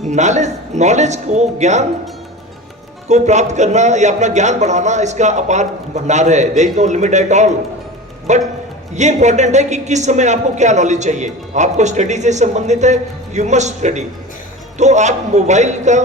knowledge को, ज्ञान को प्राप्त करना या अपना ज्ञान बढ़ाना, इसका अपार भंडार है, there is no limit at all. But ये इंपॉर्टेंट है कि किस समय आपको क्या नॉलेज चाहिए। आपको स्टडी से संबंधित है, यू मस्ट स्टडी। तो आप मोबाइल का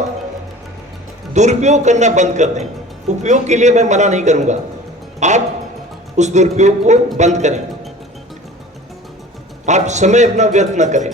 दुरुपयोग करना बंद कर दें। उपयोग के लिए मैं मना नहीं करूंगा, आप उस दुरुपयोग को बंद करें। आप समय अपना व्यर्थ ना करें,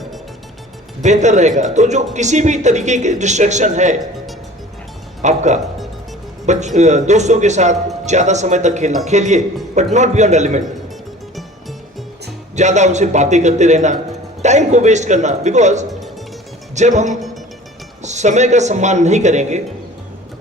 बेहतर रहेगा। तो जो किसी भी तरीके के डिस्ट्रैक्शन है आपका, दोस्तों के साथ ज्यादा समय तक खेलना, खेलिए but not beyond the limit. ज्यादा उनसे बातें करते रहना, टाइम को वेस्ट करना, बिकॉज जब हम समय का सम्मान नहीं करेंगे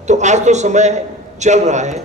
तो आज तो समय चल रहा है,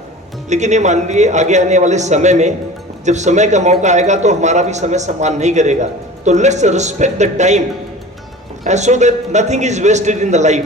लेकिन ये मान लीजिए आगे आने वाले समय में जब समय का मौका आएगा तो हमारा भी समय सम्मान नहीं करेगा। तो let's respect the time and so that nothing is wasted in the life.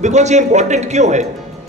Because ये इंपॉर्टेंट क्यों है,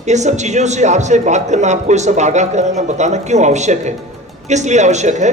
इन सब चीजों से आपसे बात करना, आपको ये सब आगाह कराना, बताना क्यों आवश्यक है। इसलिए आवश्यक है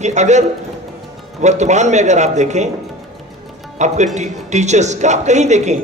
कि अगर वर्तमान में अगर आप देखें, आपके टीचर्स का आप कहीं देखें,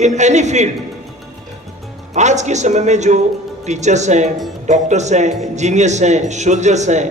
इन एनी फील्ड, आज के समय में जो टीचर्स हैं, डॉक्टर्स हैं, इंजीनियर्स हैं, सोल्जर्स हैं,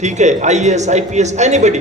ठीक है, आईएएस, आईपीएस, एनीबॉडी,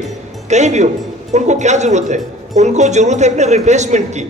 कहीं भी हो, उनको क्या जरूरत है? उनको जरूरत है अपने रिप्लेसमेंट की।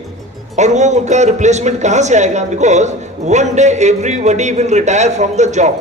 और वो उनका रिप्लेसमेंट कहां से आएगा? Because one day everybody will retire from the job,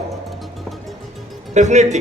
definitely.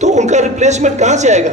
तो उनका रिप्लेसमेंट कहां से आएगा?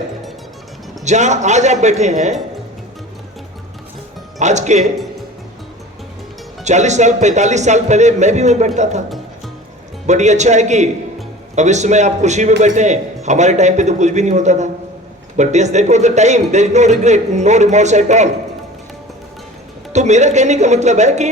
जहां आज आप बैठे हैं, आज के 40 साल 45 साल पहले मैं भी वहीं बैठता था। बट ये अच्छा है कि अब इस समय आप कुर्सी पे बैठे हैं, हमारे टाइम पे तो कुछ भी नहीं होता था। But this that was the time, there is no regret, no remorse at all. तो मेरा कहने का मतलब है कि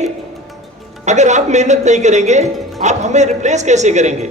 अगर आप मेहनत नहीं करेंगे, आप हमें रिप्लेस कैसे करेंगे?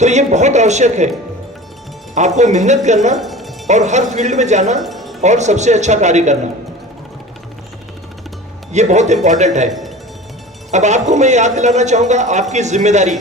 तो ये बहुत आवश्यक है, आपको मेहनत करना और हर फील्ड में जाना और सबसे अच्छा कार्य करना, ये बहुत इंपॉर्टेंट है। अब आपको मैं याद दिलाना चाहूंगा आपकी जिम्मेदारी,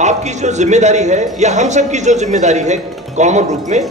आपकी जो जिम्मेदारी है या हम सब की जो जिम्मेदारी है कॉमन रूप में,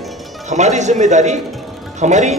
हमारी जिम्मेदारी, हमारी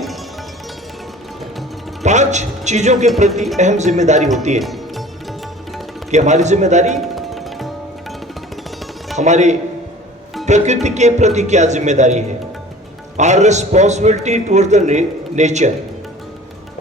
5 चीजों के प्रति अहम जिम्मेदारी होती है। कि हमारी जिम्मेदारी, हमारी प्रकृति के प्रति क्या जिम्मेदारी है, our responsibility towards the nature.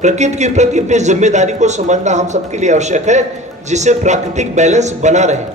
प्रकृति के प्रति अपनी जिम्मेदारी को समझना हम सबके लिए आवश्यक है, जिससे प्राकृतिक बैलेंस बना रहे।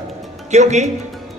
क्योंकि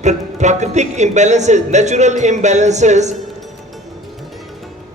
प्राकृतिक imbalances, natural imbalances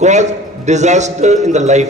cause disaster in the life.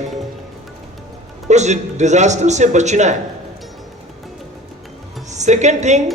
उस डिजास्टर से बचना है। Second thing,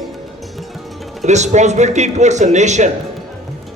responsibility towards a nation.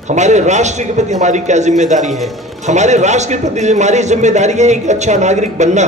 हमारे राष्ट्र के प्रति हमारी क्या जिम्मेदारी है? हमारे राष्ट्र के प्रति हमारी जिम्मेदारी है एक अच्छा नागरिक बनना,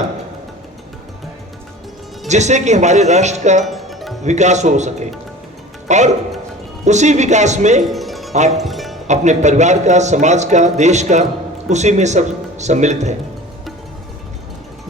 जिससे कि हमारे राष्ट्र का विकास हो सके। और उसी विकास में आप अपने परिवार का, समाज का, देश का, उसी में सब सम्मिलित है।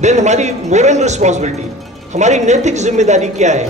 देन हमारी मोरल रिस्पॉन्सिबिलिटी, हमारी नैतिक जिम्मेदारी क्या है?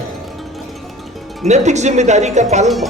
नैतिक जिम्मेदारी का पालन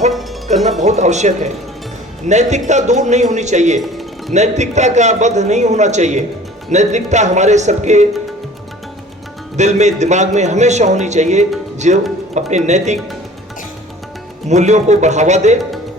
करना बहुत आवश्यक है। नैतिकता दूर नहीं होनी चाहिए, नैतिकता का बध नहीं होना चाहिए। नैतिकता हमारे सबके दिल में, दिमाग में हमेशा होनी चाहिए, जो अपने नैतिक मूल्यों को बढ़ावा दे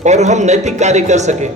और हम नैतिक कार्य कर सकें।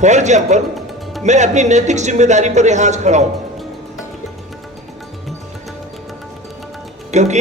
फॉर एग्जाम्पल, मैं अपनी नैतिक जिम्मेदारी पर यहां आज खड़ा हूं, क्योंकि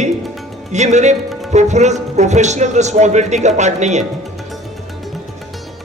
ये मेरे प्रोफेशनल रिस्पॉन्सिबिलिटी का पार्ट नहीं है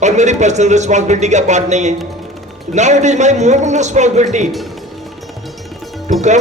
और मेरी पर्सनल रिस्पॉन्सिबिलिटी का पार्ट नहीं है। Now it is my moral responsibility to come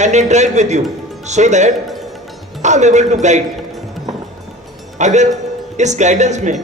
and interact with you so that I am able to guide. अगर इस गाइडेंस में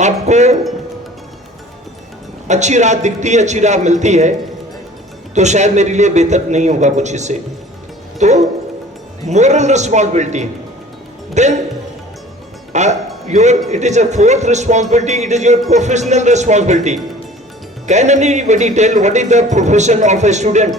आपको अच्छी राह दिखती है, अच्छी राह मिलती है, तो शायद मेरे लिए बेहतर नहीं होगा कुछ इससे। तो moral responsibility, then it is a fourth responsibility, it is your professional responsibility. Can anybody tell what is the profession of a student?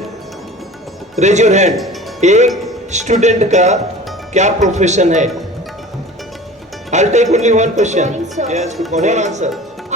Raise your hand. एक स्टूडेंट का क्या प्रोफेशन है? I'll take only one question. Morning, sir. Yes, good morning. One answer.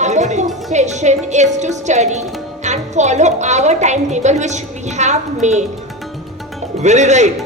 Our profession is to study and follow our timetable which we have made. Very right.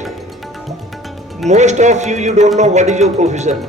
Most of you don't know what is your profession.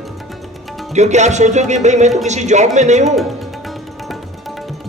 क्योंकि आप सोचोगे भाई मैं तो किसी job में नहीं हूं.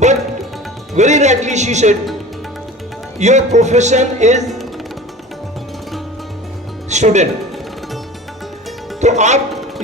But very rightly she said, your profession is student. तो आप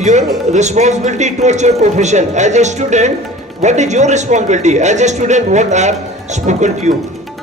your responsibility towards your profession as a student, what is your responsibility as a student? What I have spoken to you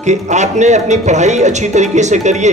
कि आपने अपनी पढ़ाई अच्छी तरीके से करिए,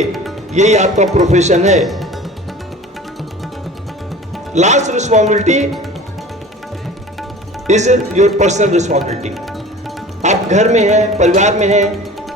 यही आपका प्रोफेशन है. Last responsibility is your personal responsibility. आप घर में हैं, परिवार में हैं,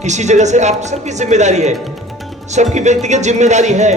किसी जगह से आप सबकी जिम्मेदारी है, सबकी व्यक्तिगत जिम्मेदारी है.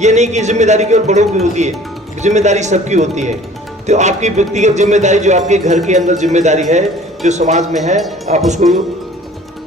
ये नहीं कि जिम्मेदारी केवल बड़ों की होती है, जिम्मेदारी सबकी होती है. तो आपकी व्यक्तिगत जिम्मेदारी जो आपके घर के अंदर जिम्मेदारी है, जो समाज में है, आप उसको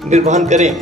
निर्वहन करें.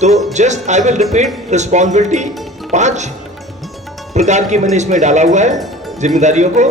तो just I will repeat responsibility 5 प्रकार की मैंने इसमें डाला हुआ है जिम्मेदारियों को.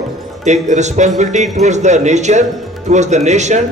एक responsibility towards the nature, towards the nation,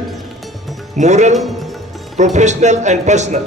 moral, professional and personal.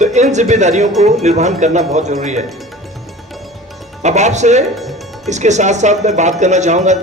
तो इन जिम्मेदारियों को निर्वहन करना बहुत जरूरी है. अब आपसे इसके साथ साथ मैं बात करना चाहूंगा,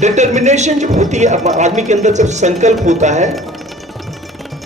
डिटर्मिनेशन जब होती है आदमी के अंदर, जब संकल्प होता है,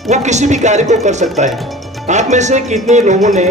वो किसी भी कार्य को कर सकता है. आप में से कितने लोगों ने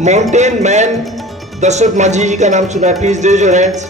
माउंटेन मैन दशरथ मांझी जी का नाम सुना है? Please raise your hands.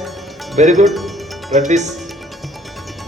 Very good. Practice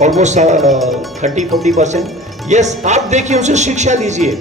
almost 30-40%. Yes, आप देखिए, उनसे शिक्षा लीजिए.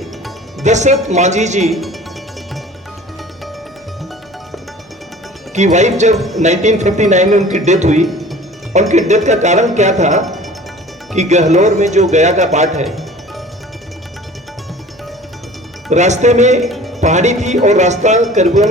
दशरथ मांझी जी की वाइफ जब 1959 में उनकी डेथ हुई, उनकी डेथ का कारण क्या था कि गहलोर में जो गया का पाठ है, रास्ते में पहाड़ी थी और रास्ता करीबन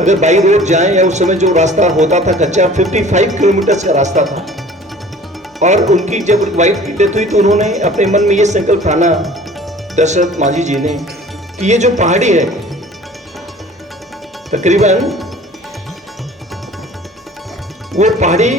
अगर बाई रोड जाएं या उस समय जो रास्ता होता था कच्चा, 55 किलोमीटर का रास्ता था. और उनकी जब वाइफ की डेथ हुई तो उन्होंने अपने मन में ये संकल्प ठाना, दशरथ मांझी जी ने, कि ये जो पहाड़ी है तकरीबन वो पहाड़ी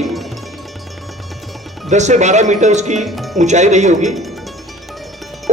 10 से 12 मीटर उसकी ऊंचाई रही होगी.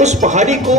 उस पहाड़ी को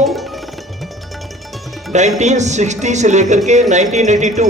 1960 से लेकर के 1982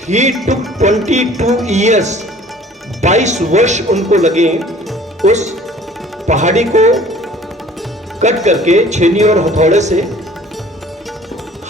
ही टुक 22 ईयर्स, 22 वर्ष उनको लगे उस पहाड़ी को कट करके छेनी और हथौड़े से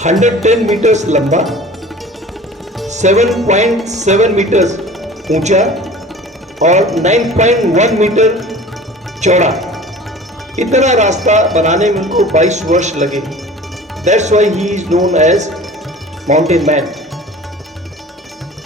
110 मीटर्स लंबा, 7.7 मीटर्स ऊंचा और 9.1 मीटर चौड़ा, इतना रास्ता बनाने में उनको 22 वर्ष लगे. That's why he is known as mountain man.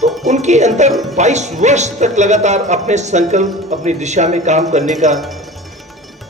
तो उनके अंदर 22 वर्ष तक लगातार अपने संकल्प, अपनी दिशा में काम करने का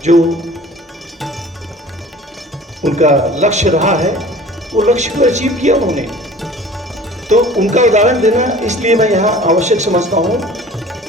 जो उनका लक्ष्य रहा है, वो लक्ष्य को अचीव किया उन्होंने. तो उनका उदाहरण देना इसलिए मैं यहाँ आवश्यक समझता हूँ.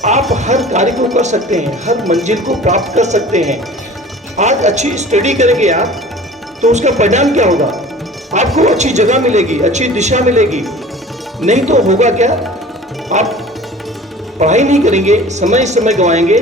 आप हर कार्य को कर सकते हैं, हर मंजिल को प्राप्त कर सकते हैं. आज अच्छी स्टडी करेंगे आप तो उसका परिणाम क्या होगा? आपको अच्छी जगह मिलेगी, अच्छी दिशा मिलेगी. नहीं तो होगा क्या, आप पढ़ाई नहीं करेंगे, समय गंवाएंगे,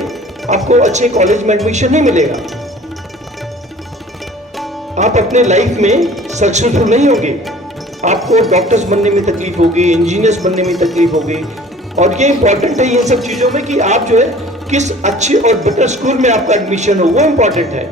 आपको अच्छे कॉलेज में एडमिशन नहीं मिलेगा, आप अपने लाइफ में सक्सेसफुल नहीं होंगे. आपको डॉक्टर्स बनने में तकलीफ होगी, इंजीनियर्स बनने में तकलीफ होगी. और ये इंपॉर्टेंट है इन सब चीजों में कि आप जो है किस अच्छे और बेटर स्कूल में आपका एडमिशन हो, वो इंपॉर्टेंट है.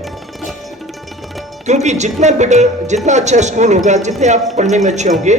क्योंकि जितना बेटर, जितना अच्छा स्कूल होगा, जितने आप पढ़ने में अच्छे होंगे,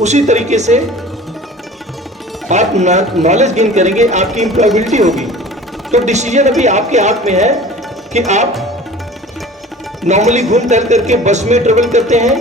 उसी तरीके से आप नॉलेज गेन करेंगे, आपकी एम्प्लॉयबिलिटी होगी. तो डिसीजन अभी आपके हाथ में है कि आप नॉर्मली घूम टहल करके बस में ट्रेवल करते हैं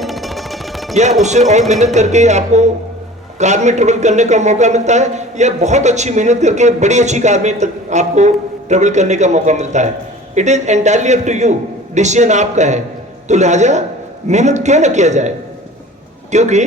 या उससे और मेहनत करके आपको कार में ट्रेवल करने का मौका मिलता है, या बहुत अच्छी मेहनत करके बड़ी अच्छी कार में आपको ट्रेवल करने का मौका मिलता है. It is entirely up to you. Decision आपका है. तो लिहाजा मेहनत क्यों ना किया जाए. क्योंकि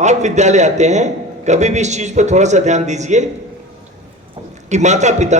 आप विद्यालय आते हैं, कभी भी इस चीज पर थोड़ा सा ध्यान दीजिए कि माता पिता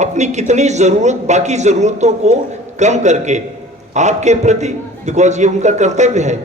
अपनी कितनी जरूरत, बाकी जरूरतों को कम करके आपके प्रति, बिकॉज ये उनका कर्तव्य है,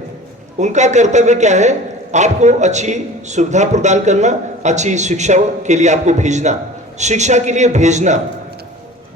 उनका कर्तव्य क्या है, आपको अच्छी सुविधा प्रदान करना, अच्छी शिक्षा के लिए आपको भेजना, शिक्षा के लिए भेजना,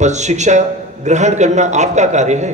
पर शिक्षा ग्रहण करना आपका कार्य है।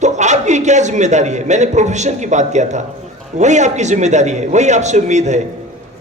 तो आपकी क्या जिम्मेदारी है? मैंने प्रोफेशन की बात किया था, वही आपकी जिम्मेदारी है, वही आपसे उम्मीद है।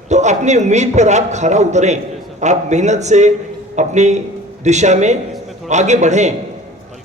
तो अपनी उम्मीद पर आप खरा उतरें, आप मेहनत से अपनी दिशा में आगे बढ़ें,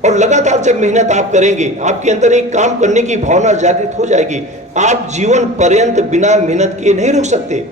और लगातार जब मेहनत आप करेंगे, आपके अंदर एक काम करने की भावना जागृत हो जाएगी। आप जीवन पर्यंत बिना मेहनत किए नहीं रुक सकते।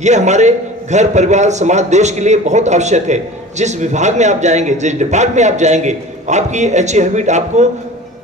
ये हमारे घर, परिवार, समाज, देश के लिए बहुत आवश्यक है। जिस विभाग में आप जाएंगे, जिस डिपार्टमेंट में आप जाएंगे, आपकी अच्छी हैबिट आपको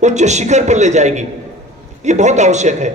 उच्च शिखर पर ले जाएगी। ये बहुत आवश्यक है।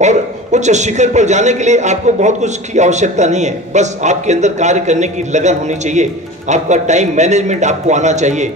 और उच्च शिखर पर जाने के लिए आपको बहुत कुछ की आवश्यकता नहीं है, बस आपके अंदर कार्य करने की लगन होनी चाहिए। आपका टाइम मैनेजमेंट आपको आना चाहिए।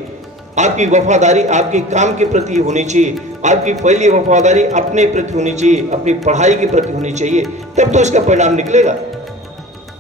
आपकी वफादारी आपके काम के प्रति होनी चाहिए। आपकी पहली वफादारी अपने प्रति होनी चाहिए, अपनी पढ़ाई के प्रति होनी चाहिए, तब तो इसका परिणाम निकलेगा।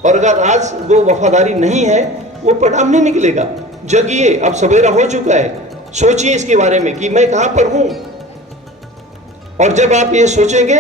और अगर आज वो वफादारी नहीं है, वो परिणाम नहीं निकलेगा। जगिए, अब सवेरा हो चुका है। सोचिए इसके बारे में कि मैं कहां पर हूं, और जब आप ये सोचेंगे,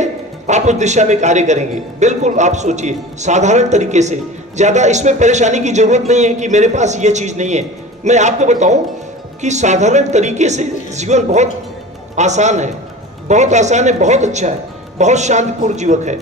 आप उस दिशा में कार्य करेंगे। बिल्कुल आप सोचिए साधारण तरीके से, ज्यादा इसमें परेशानी की जरूरत नहीं है कि मेरे पास ये चीज नहीं है। मैं आपको बताऊं कि साधारण तरीके से जीवन बहुत आसान है, बहुत आसान है, बहुत अच्छा है, बहुत शांतिपूर्ण जीवन है।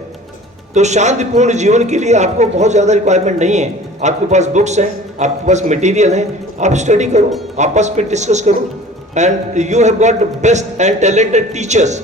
तो शांतिपूर्ण जीवन के लिए आपको बहुत ज्यादा रिक्वायरमेंट नहीं है। आपके पास बुक्स हैं, आपके पास मटेरियल है, आप स्टडी करो, आपस में डिस्कस करो, and you have got the best and talented teachers.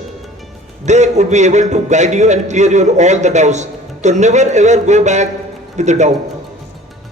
They would be able to guide you and clear your all the doubts. तो never ever go back with the doubt.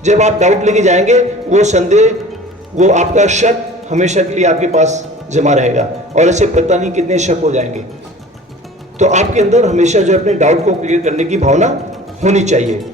जब आप doubt लेके जाएंगे, वो संदेह, वो आपका शक हमेशा के लिए आपके पास जमा रहेगा, और ऐसे पता नहीं कितने शक हो जाएंगे। तो आपके अंदर हमेशा जो अपने डाउट को क्लियर करने की भावना होनी चाहिए।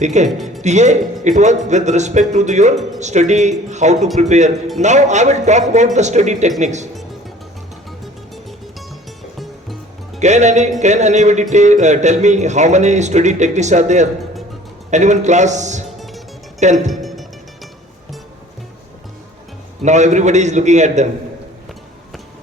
ठीक है, तो ये it was with respect to your study, how to prepare. Now I will talk about the study techniques. Can anybody tell me how many study techniques are there? Anyone class 10th? Now everybody is looking at them.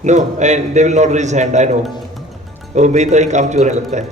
No, and they will not raise hand. I know. Oh, मेरी तरह ही काम चोर है लगता है।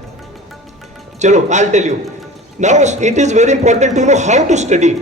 चलो, I'll tell you. Now it is very important to know how to study,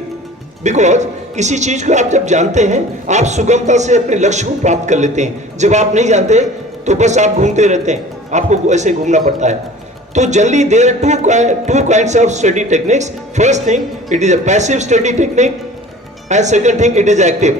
because किसी चीज को आप जब जानते हैं, आप सुगमता से अपने लक्ष्य को प्राप्त कर लेते हैं। जब आप नहीं जानते तो बस आप घूमते रहते हैं, आपको ऐसे घूमना पड़ता है। तो generally there are two kinds of study techniques. First thing, it is a passive study technique, and second thing, it is active.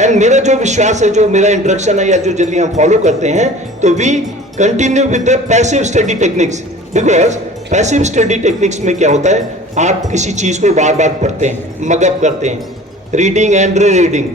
And मेरा जो विश्वास है, जो मेरा इंट्रोडक्शन है, या जो जल्दी हम फॉलो करते हैं, तो we continue with the passive study techniques. Because passive study techniques में क्या होता है, आप किसी चीज को बार बार पढ़ते हैं, मगअप करते हैं, रीडिंग एंड री रीडिंग,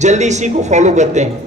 जल्दी इसी को फॉलो करते हैं,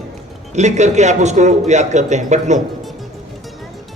लिख करके आप उसको याद करते हैं। बट नो,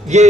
ये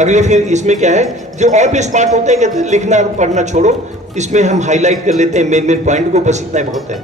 अगले फिर इसमें क्या है, जो और भी स्मार्ट होते हैं कहते हैं लिखना पढ़ना छोड़ो, इसमें हम हाईलाइट कर लेते हैं मेन पॉइंट को, बस इतना ही बहुत है।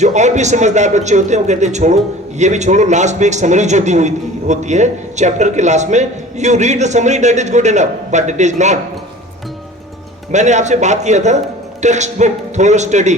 जो और भी समझदार बच्चे होते हैं वो कहते हैं छोड़ो, ये भी छोड़ो, लास्ट में एक समरी जो दी हुई होती है चैप्टर के लास्ट में, you read the summary, that is good enough, but it is not. मैंने आपसे बात किया था textbook thorough study,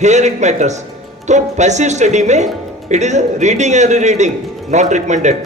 here it matters. तो पैसिव स्टडी में it is reading and rereading, not recommended.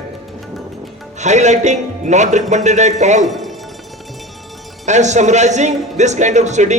Highlighting, not recommended at all. And summarizing, this kind of study,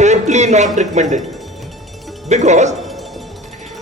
totally not recommended. Because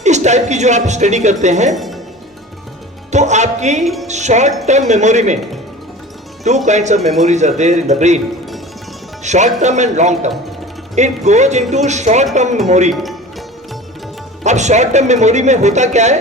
इस type की जो आप study करते हैं, तो आपकी शॉर्ट टर्म मेमोरी में two kinds of memories are there in the brain, short term and long term. It goes into short term memory. अब शॉर्ट टर्म मेमोरी में होता क्या है,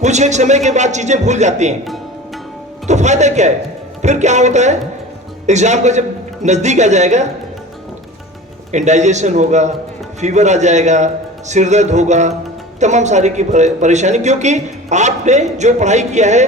कुछ एक समय के बाद चीजें भूल जाती हैं, तो फायदा क्या है? फिर क्या होता है, एग्जाम का जब नजदीक आ जाएगा, इंडाइजेशन होगा, फीवर आ जाएगा, सिरदर्द होगा, तमाम सारी की परेशानी, क्योंकि आपने जो पढ़ाई किया है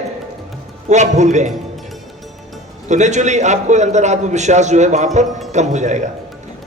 वो आप भूल गए हैं। तो नेचुरली आपको अंदर आत्मविश्वास जो है वहां पर कम हो जाएगा।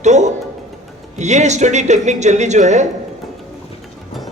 तो ये स्टडी टेक्निक जनरली जो है,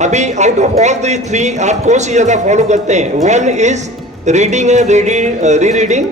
अभी out of all the three आप कौन सी ज्यादा फॉलो करते हैं? One is reading and rereading,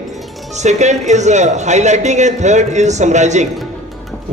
second is highlighting, and third is summarising.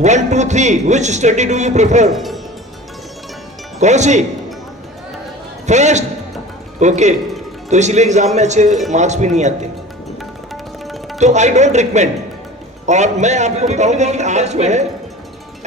1 2 3 which study do you prefer? कौन सी? फर्स्ट। ओके, तो इसलिए एग्जाम में अच्छे मार्क्स भी नहीं आते। तो आई डोंट रिकमेंड। और मैं आपको बताऊंगा कि आज जो है,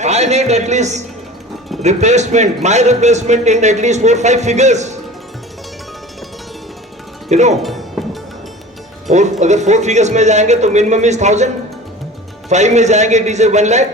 I need at least replacement, my replacement in at least 4-5 figures. You know, और अगर 4 figures में जाएंगे तो minimum is 1000, 5 में जाएंगे it is 1 lakh.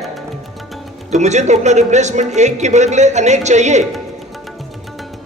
तो मुझे तो अपना रिप्लेसमेंट एक के बदले अनेक चाहिए,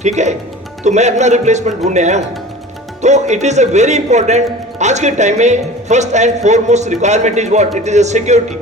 ठीक है? तो मैं अपना रिप्लेसमेंट ढूंढने आया हूं। तो it is a very important आज के टाइम में first and foremost requirement is what? It is a security,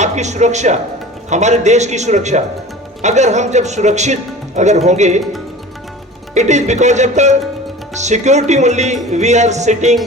आपकी सुरक्षा, हमारे देश की सुरक्षा। अगर हम जब सुरक्षित अगर होंगे, it is because of the security only we are sitting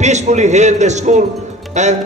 peacefully here in the school and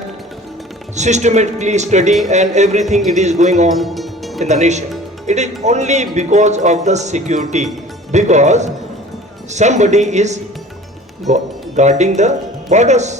systematically study and everything it is going on in the nation. It is only because of the security, because somebody is guarding the borders,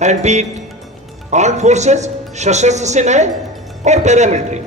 and be it armed forces, सशस्त्र सेनाएं और paramilitary,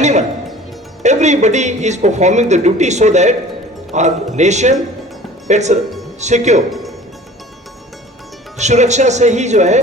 anyone, everybody is performing the duty so that our nation it's secure. सुरक्षा से ही जो है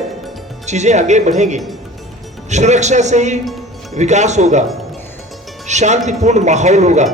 चीजें आगे बढ़ेंगी, सुरक्षा से ही विकास होगा, शांतिपूर्ण माहौल होगा,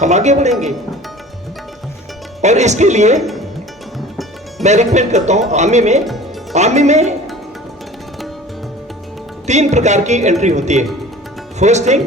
हम आगे बढ़ेंगे। और इसके लिए मैं रिकमेंड करता हूं आर्मी में 3 प्रकार की एंट्री होती है। First thing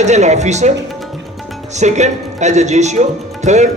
as an officer, second as a JCO, third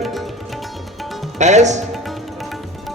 as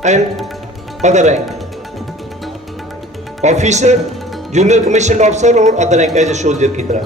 and other rank, officer, junior commissioned officer और other rank as a soldier की तरह।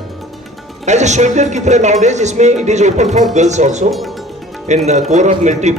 as a soldier की तरह nowadays इसमें it is open for girls also in corps of military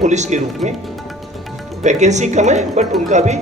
police के रूप में vacancy कम है, बट उनका भी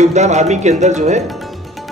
योगदान आर्मी के अंदर जो है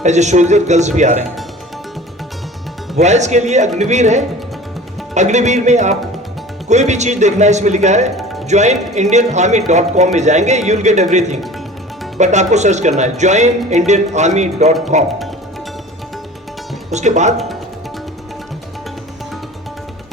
एज ए सोल्जर गर्ल्स भी आ रहे हैं। बॉयज के लिए अग्निवीर है, अग्निवीर में आप कोई भी चीज देखना, इसमें लिखा है joinindianarmy.com में जाएंगे, you will get everything, but आपको सर्च करना है joinindianarmy.com। उसके बाद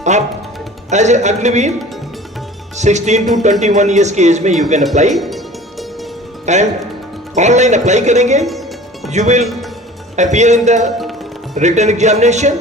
आप as a Agniveer 16 to 21 years की एज में you can apply, and online apply करेंगे, you will appear in the written examination.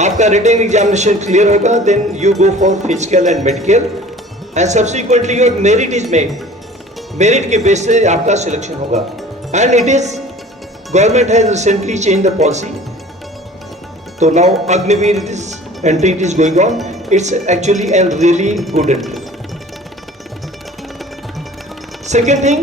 आपका रिटन एग्जामिनेशन क्लियर होगा, then you go for physical and medical, and subsequently your merit is made, merit के base से आपका selection होगा। and it is government has recently changed the policy, so now Agniveer it is entry it is going on, it's actually a really good entry। second thing,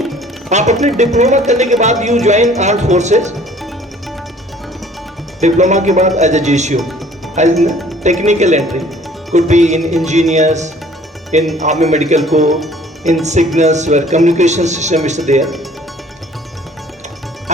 आप अपने diploma करने के बाद you join armed forces, diploma के बाद as a JCO, as a technical entry, could be in engineers, in Army Medical Corps, in signals where communication system is there.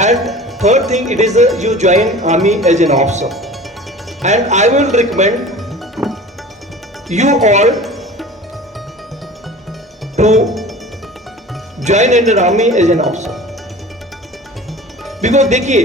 And third thing, it is you join Army as an officer. And I will recommend you all to join in the Army as an officer. Because देखिए,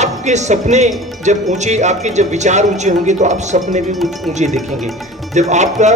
आपके सपने जब ऊंचे, आपके जब विचार ऊंचे होंगे तो आप सपने भी ऊंचे देखेंगे। जब आपका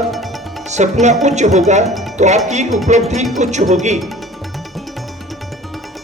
सपना उच्च होगा तो आपकी उपलब्धि उच्च होगी।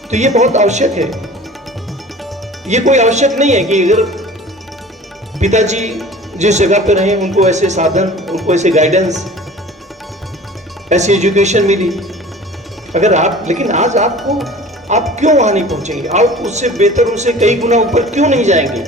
तो ये बहुत आवश्यक है। ये कोई आवश्यक नहीं है कि अगर पिताजी जिस जगह पर रहे उनको ऐसे साधन, उनको ऐसे गाइडेंस, ऐसी एजुकेशन मिली, अगर आप, लेकिन आज आपको, आप क्यों वहां नहीं पहुंचेंगे? आप उससे बेहतर, उससे कई गुना ऊपर क्यों नहीं जाएंगे?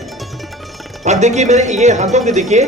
आप देखिए मेरे ये हाथों पे देखिए,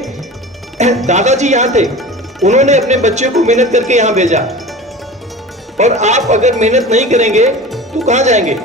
दादाजी यहाँ थे, उन्होंने अपने बच्चे को मेहनत करके यहां भेजा, और आप अगर मेहनत नहीं करेंगे तो कहां जाएंगे?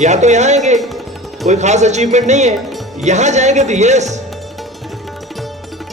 या तो यहां आएंगे, कोई खास अचीवमेंट नहीं है, यहां जाएंगे तो यस,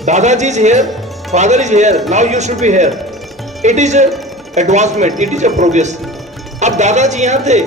दादाजी is here, father is here, now you should be here. It is advancement, it is a progress. अब दादाजी यहां थे,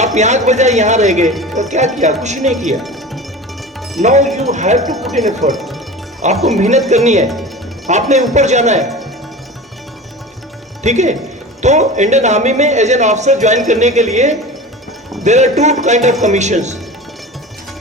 आप यहां के बजाय यहां रह गए, तो क्या किया? कुछ नहीं किया। Now you have to put in effort, आपको मेहनत करनी है, आपने ऊपर जाना है, ठीक है? तो इंडियन आर्मी में एज एन ऑफिसर ज्वाइन करने के लिए there are 2 kind of commissions,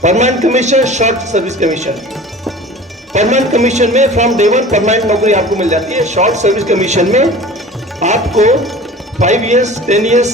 permanent commission, short service commission. Permanent commission में फ्रॉम डे 1 परमानेंट नौकरी आपको मिल जाती है। शॉर्ट सर्विस कमीशन में आपको 5 ईयर्स, 10 ईयर्स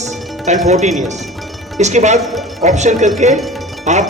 एंड 14 ईयर्स, इसके बाद ऑप्शन करके आप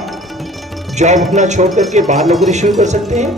जॉब अपना छोड़ करके बाहर नौकरी शुरू कर सकते हैं,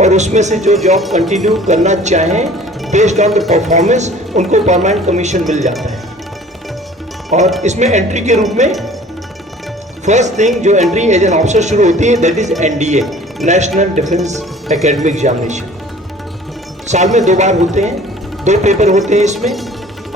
और उसमें से जो जॉब कंटिन्यू करना चाहें बेस्ड ऑन द परफॉर्मेंस उनको परमानेंट कमीशन मिल जाता है। और इसमें एंट्री के रूप में फर्स्ट थिंग जो एंट्री एज एन ऑफिसर शुरू होती है that is NDA, national defence academic examination. साल में 2 बार होते हैं, 2 पेपर होते हैं इसमें।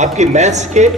आपके मैथ्स के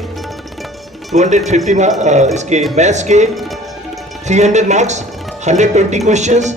250 इसके मैथ्स के 300 मार्क्स, 120 क्वेश्चंस,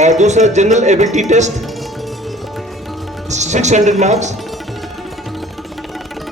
और दूसरा जनरल एबिलिटी टेस्ट 600 मार्क्स।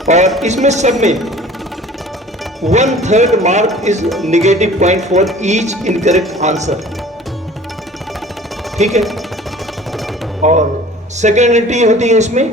और इसमें सब में 1/3 mark is negative point for each incorrect answer, ठीक है। और सेकेंड एंट्री होती है इसमें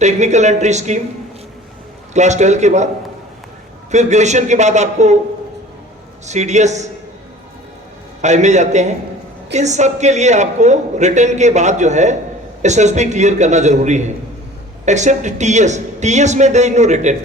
टेक्निकल एंट्री स्कीम क्लास 12 के बाद। फिर ग्रेजुएशन के बाद आपको CDS IMA जाते हैं। इन सब के लिए आपको रिटर्न के बाद जो है SSB क्लियर करना जरूरी है, एक्सेप्ट TS में there is no return.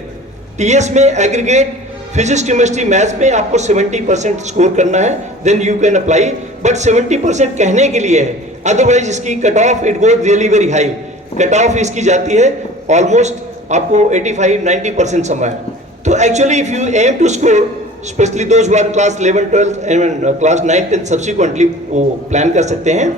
TS में एग्रीगेट फिजिक्स, केमिस्ट्री, मैथ्स में आपको 70% स्कोर करना है, then you can apply. But 70% कहने के लिए है, अदरवाइज इसकी cut off it goes really very high. Cut off इसकी जाती है ऑलमोस्ट आपको 85-90% समय। तो actually if you aim to score, specially those who are class 11, 12 and class 9, 10 subsequently वो प्लान कर सकते हैं।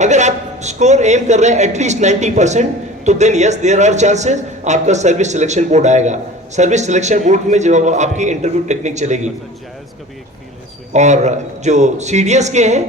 अगर आप स्कोर एम कर रहे हैं एटलीस्ट 90%, तो then yes there are chances आपका सर्विस सिलेक्शन बोर्ड आएगा। सर्विस सिलेक्शन बोर्ड में जो आपकी इंटरव्यू टेक्निक चलेगी। और जो CDS के हैं,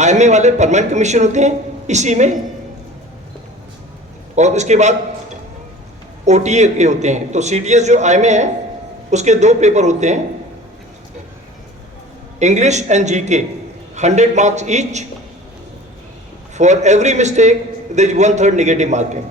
IMA वाले परमानेंट कमीशन होते हैं इसी में, और उसके बाद OTA के होते हैं। तो CDS जो IMA है उसके 2 पेपर होते हैं, English and GK, 100 marks each. For every mistake there is 1/3 negative marking.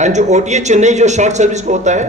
And जो OTA चेन्नई जो शॉर्ट सर्विस को होता है,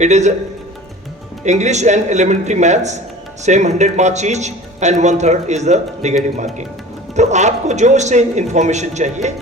it is English and elementary maths, same 100 marks each and 1/3 is the negative marking. तो आपको जो इससे इंफॉर्मेशन चाहिए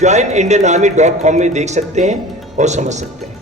joinindianarmy.com में देख सकते हैं और समझ सकते हैं।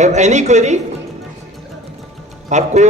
और एनी क्वेरी आपको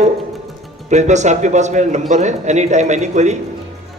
प्रिंसिपल साहब के पास मेरा नंबर है, any time any query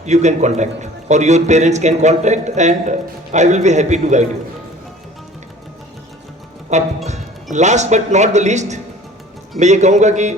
you can contact और your parents can contact and I will be happy to guide you. अब last but not the least, मैं ये कहूँगा कि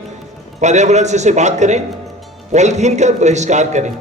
पर्यावरण से बात करें, पॉलीथीन का बहिष्कार करें।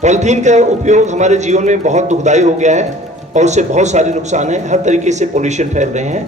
पॉलीथीन का उपयोग हमारे जीवन में बहुत दुखदायी हो गया है और उससे बहुत सारे नुकसान हैं, हर तरीके से पोल्यूशन फैल रहे हैं।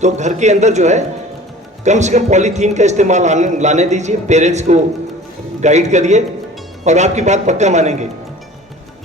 तो घर के अंदर जो है कम से कम पॉलीथीन का इस्तेमाल लाने दीजिए, पेरेंट्स को गाइड करिए और आपकी बात पक्का मानेंगे।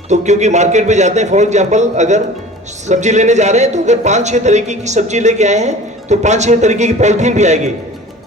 तो क्योंकि मार्केट में जाते हैं, फॉर एग्जांपल अगर सब्जी लेने जा रहे हैं तो अगर 5-6 तरीके की सब्जी लेके आए हैं तो 5-6 तरीके की पॉलीथीन भी आएगी।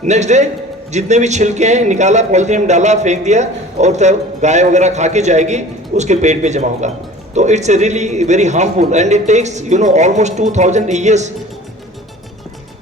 नेक्स्ट डे जितने भी छिलके हैं निकाला, पॉलीथीन में डाला, फेंक दिया और तब गाय वगैरह खा के जाएगी, उसके पेट में जमा होगा। तो it's really very harmful and it takes almost 2000 years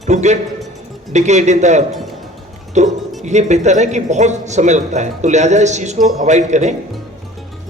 to get decayed in the earth. तो ये बेहतर है कि बहुत समय लगता है, तो लिहाजा इस चीज़ को अवॉइड करें।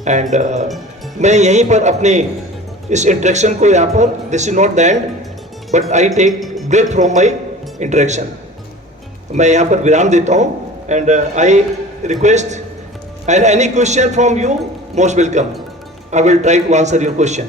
एंड मैं यहीं पर अपने इस इंट्रैक्शन को यहाँ पर, this is not the end but I take breath from my interaction, मैं यहाँ पर विराम देता हूँ। And I request and any question from you most welcome, I will try to answer your question.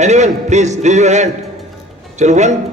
Anyone please raise your hand. चलो one,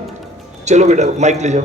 चलो बेटा mic ले जाओ।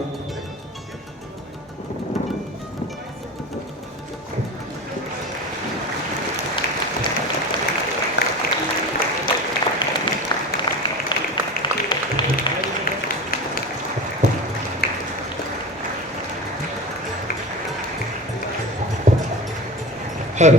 हर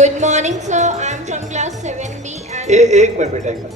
Good morning, sir. I am from class 7B and एक minute बेटा, एक minute,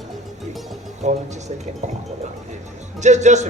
just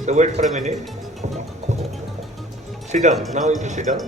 So wait for a minute. Sit down. Now you can sit down.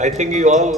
I think you all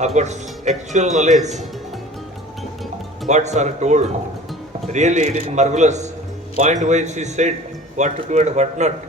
have got actual knowledge. What are told. Really, it is marvelous. Point wise, she said what to do and what not.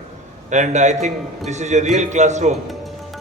And I think this is a real classroom.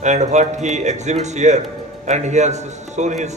And what he exhibits here, and he has shown his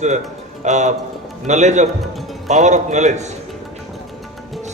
knowledge of power of knowledge.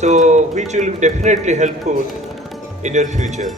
so which will be definitely helpful in your future.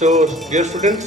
So, dear students,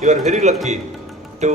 you are very lucky to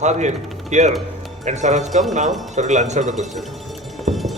have him here, and sir has come now. Sir will answer the question.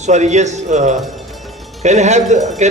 Sorry, yes. Can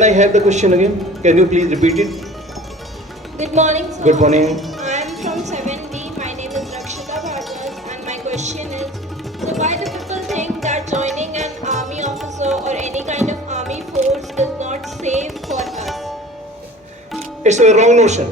I have the question again? Can you please repeat it? Good morning, sir. Good morning. I am from 7D. My name is Rakshita Bhargava, and my question is: so why do people think that joining an army officer or any kind of army force is not safe for us? It's a wrong notion.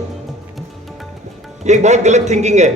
ये एक बहुत गलत thinking है.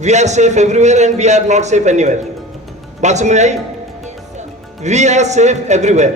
We are safe everywhere and we are not safe anywhere. बात समझ आई? Yes, sir. We are safe everywhere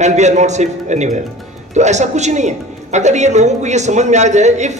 and we are not safe anywhere. तो ऐसा कुछ नहीं है. अगर ये लोगों को ये समझ में आ जाए, if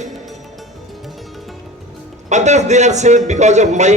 others they are safe because of my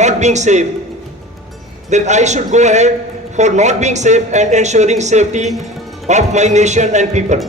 not being safe, then I should go ahead for not being safe and ensuring safety of my nation and people.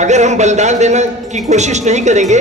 अगर हम बलिदान देने की कोशिश नहीं करेंगे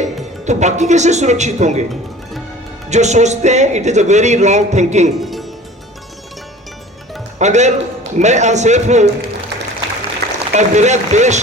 तो बाकी कैसे सुरक्षित होंगे? जो सोचते हैं, it is a very wrong thinking. अगर मैं अनसेफ हूं और मेरा देश,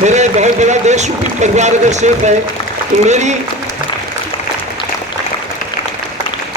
मेरा बहुत बड़ा देश की परिवार अगर सेफ है, तो मेरी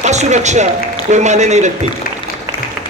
असुरक्षा कोई मायने नहीं रखती.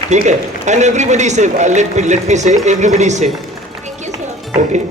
ठीक है? And everybody safe. Let me say everybody safe. Thank you, sir. Okay.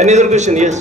Any other question? Yes.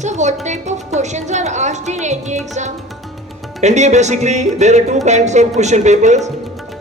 So what type of questions are asked in NDA exam? NDA basically there are two kinds of question papers.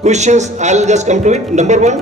Questions, I'll just come to it. Number one,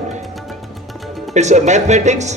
it's a mathematics.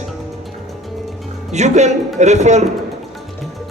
You can refer,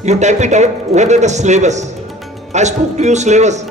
you type it out. What are the syllabus? I spoke to you syllabus.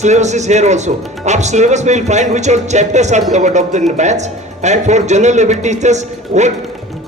Syllabus is here also. Up syllabus will find which all chapters are covered of the maths, and for general ability tests,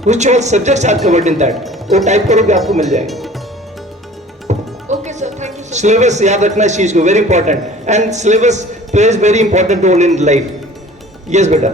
which all subjects are covered in that. वो type करोगे आपको मिल जाएगा. Okay sir, thank you sir. Syllabus याद रखना इस चीज को, very important. And syllabus plays very important role in life. Yes बेटा.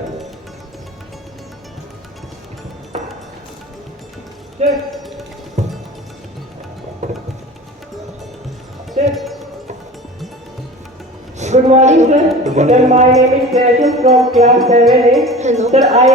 Good morning, sir. Good morning. Sir, my name is Session from class 7A. Hello. Sir, I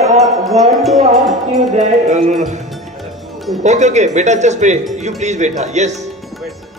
want to ask you that, No. Okay, बेटा just wait. You please बेटा. Yes.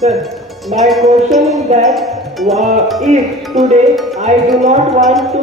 sir, my question is that if today I do not want to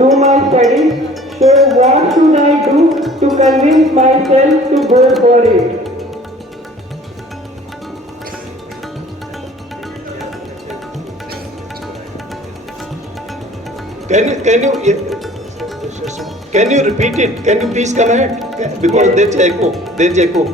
do my studies, so what should I do to convince myself to go for it? Can you repeat it? Can you please come ahead? Because Yes. there's echo. There's echo.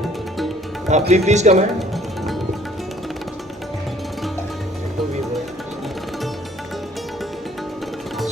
Please come ahead.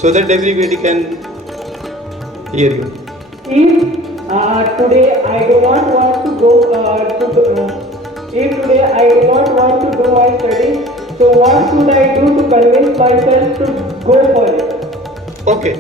So that everybody can hear you. If today I do not want to go if today I do not want to do my studies, so what should I do to convince myself to go for it? Okay.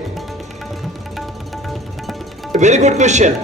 Very good question.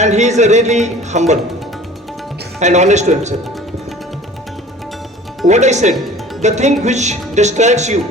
And he is really humble and honest to himself. What I said, the thing which distracts you,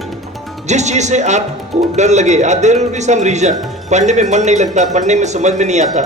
जिस चीज से आपको डर लगे, there will be some reason. पढ़ने में मन नहीं लगता, पढ़ने में समझ में नहीं आता,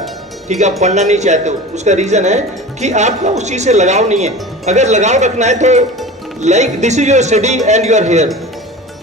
ठीक है, आप पढ़ना नहीं चाहते हो. उसका रीजन है कि आपका उस चीज से लगाव नहीं है. अगर लगाव रखना है तो like this is your study and you are here.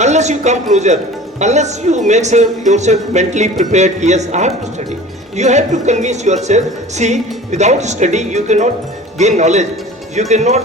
Unless you come closer, unless you make yourself mentally prepared, yes, I have to study. You have to convince yourself. See, without study, you cannot gain knowledge. You cannot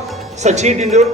succeed in your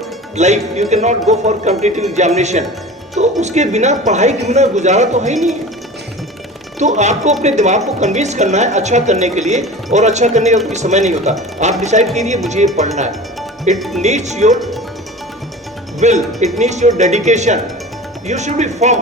life. You cannot go for competitive examination. तो उसके बिना, पढ़ाई के बिना गुजारा तो है ही नहीं है. तो आपको अपने दिमाग को कन्विंस करना है अच्छा करने के लिए, और अच्छा करने का कोई समय नहीं होता. आप डिसाइड कीजिए मुझे ये पढ़ना है. It needs your will, it needs your dedication. You should be firm.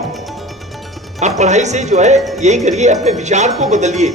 आप पढ़ाई से जो है यही करिए, अपने विचार को बदलिए,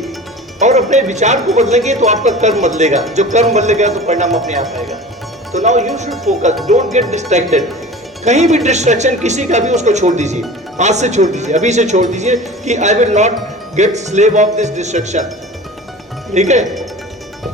और अपने विचार को बदलेंगे तो आपका कर्म बदलेगा. जो कर्म बदलेगा तो परिणाम अपने आप आएगा. तो now you should focus, don't get distracted. कहीं भी डिस्ट्रैक्शन किसी का भी, उसको छोड़ दीजिए, आज से छोड़ दीजिए, अभी से छोड़ दीजिए कि I will not gate slave of this distraction. ठीक है?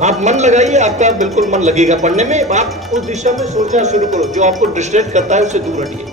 आप मन लगाइए, आपका बिल्कुल मन लगेगा पढ़ने में. आप उस दिशा में सोचना शुरू करो, जो आपको डिस्ट्रैक्ट करता है उससे दूर हटिए.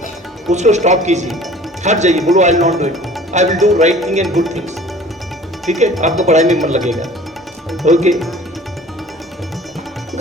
उसको स्टॉप कीजिए, हट जाइए, बोलो I will not do it, I will do right thing and good things. ठीक है, आपको पढ़ाई में मन लगेगा। Okay.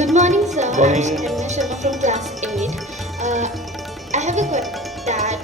Good morning, sir. Morning. I'm Sharanya Sharma from class 8. I have a question that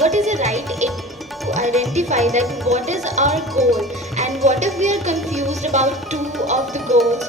what is the right age to identify that what is our goal and what if we are confused about two of the goals?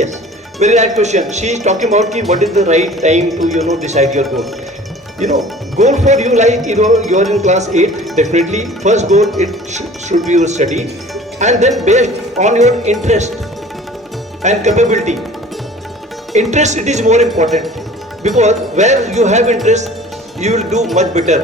Yes, very right question. She is talking about ki what is the right time to decide your goal. Goal for you, like you are in class 8. Definitely, first goal it should be your study, and then based on your interest and capability. Interest it is more important, because where you have interest, you will do much better.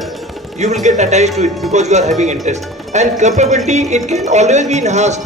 You will get attached to it because you are having interest. And capability it can always be enhanced,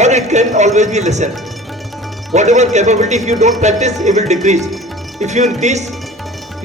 or it can always be lessened. Whatever capability, if you don't practice, it will decrease. If you increase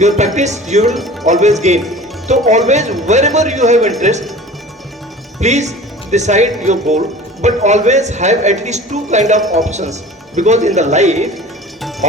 your practice, you will always gain. So always, wherever you have interest, please decide your goal, but always have at least two kind of options, because in the life,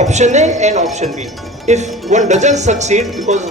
option A and option B. If one doesn't succeed because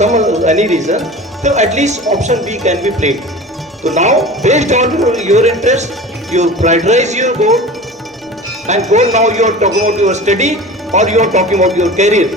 of any reason, so at least option B can be played. So now, based on your interest, you prioritize your goal, and goal now you are talking about your study, or you are talking about your career.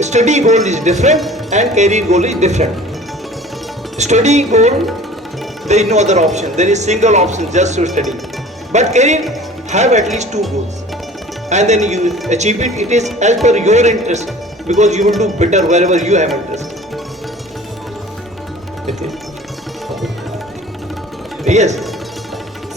Study goal is different and career goal is different. Study goal, there is no other option. There is single option, just to study. But career have at least two goals, and then you achieve it. It is as per your interest, because you will do better wherever you have interest. Okay. Yes.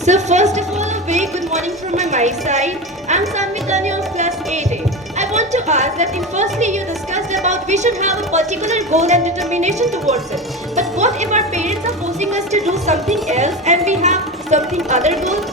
So first of all, a very good morning from my side. I'm Sanmitani of class 8A. I want to ask that firstly you discussed about we should have a particular goal and determination towards it. But what if our parents are forcing us to do something else and we have something other goal?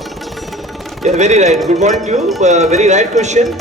Yeah, very right. Good morning to you. Very right question.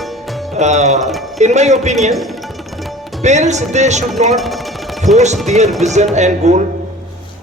In my opinion, parents, they should not force their vision and goal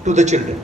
to the children.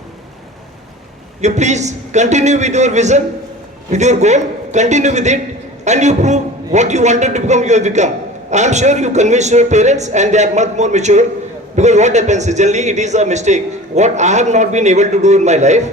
You please continue with your vision, with your goal, continue with it, and you prove what you wanted to become, you have become. I am sure you convince your parents and they are much more mature, because what happens is generally it is a mistake. What I have not been able to do in my life,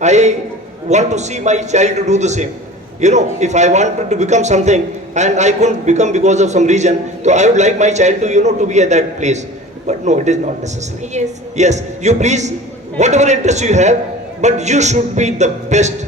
I want to see my child to do the same. If I wanted to become something and I couldn't become because of some reason, so I would like my child to be at that place. But no, it is not necessary. Yes. Yes, you please, whatever interest you have, but you should be the best.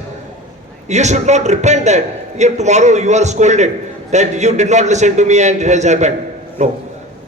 You should not repent that if tomorrow you are scolded that you did not listen to me and it has happened. No.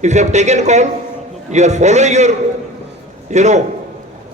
If you have taken a call, you are following your,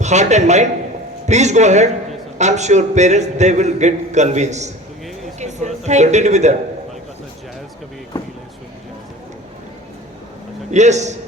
heart and mind, please go ahead. I'm sure parents, they will get convinced. Okay, sir. Thank you. Continue with that. Yes.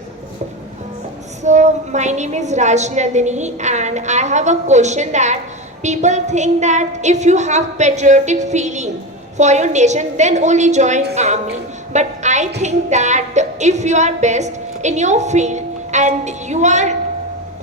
So my name is Raj Nandini, and I have a question that people think that if you have patriotic feeling for your nation, then only join army. But I think that if you are best in your field and you are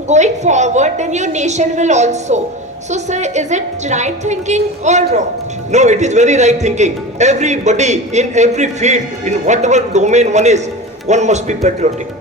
going forward, then your nation will also. So sir, is it right thinking or wrong? No, it is very right thinking. Everybody in every field, in whatever domain one must be patriotic.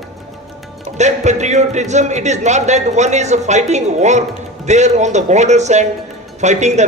That patriotism, it is not that one is fighting war there on the borders and fighting the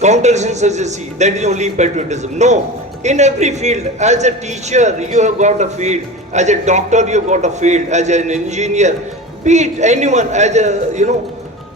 counterinsurgency. That is only patriotism. No, in every field, as a teacher, you have got a field. As a doctor, you have got a field. As an engineer, be it anyone, as a,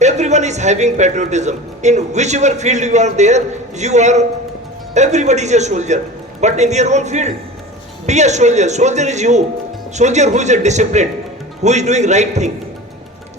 everyone is having patriotism. In whichever field you are there, everybody is a soldier. But in their own field, be a soldier. Soldier is you. Soldier who is a disciplined, who is doing right thing.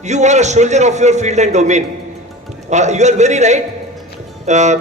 You are a soldier of your field and domain. You are very right.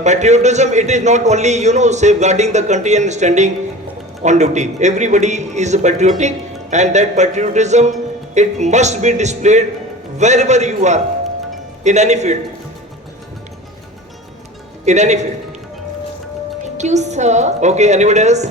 Patriotism, it is not only, safeguarding the country and standing on duty. Everybody is patriotic, and that patriotism, it must be displayed wherever you are, in any field. In any field. Thank you, sir. Okay, anybody else?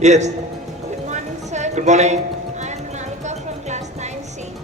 Yes. Good morning, sir. Good morning. I am Nalika from class 9C.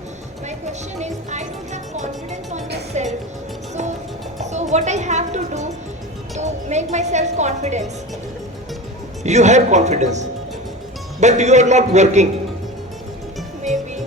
My question is, I don't have confidence on myself. So what I have to do to make myself confidence? You have confidence, but you are not working. Maybe.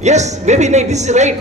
Yes, maybe no, this is right.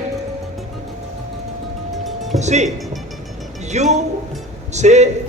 See, you say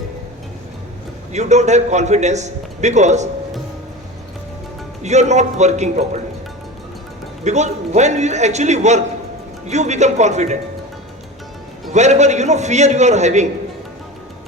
you don't have confidence because you are not working properly. Because when you actually work, you become confident. Wherever fear you are having,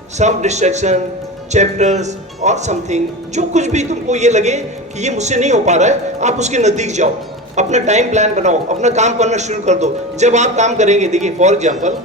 some distraction, chapters और something, जो कुछ भी तुमको ये लगे कि ये मुझसे नहीं हो पा रहा है, आप उसके नज़दीक जाओ, अपना टाइम प्लान बनाओ, अपना काम करना शुरू कर दो. जब आप काम करेंगे, देखिए फॉर एग्जांपल,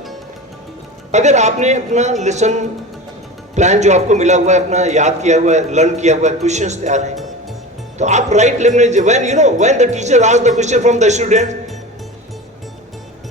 अगर आपने अपना लेसन प्लान जो आपको मिला हुआ है, अपना याद किया हुआ है, लर्न किया हुआ है, क्वेश्चंस तैयार हैं, तो आप right left when the teacher asks the question from the student,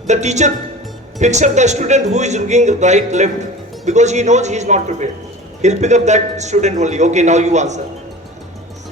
the teacher picks up the student who is looking right left because he knows he is not prepared. He'll pick up that student only. Okay, now you answer.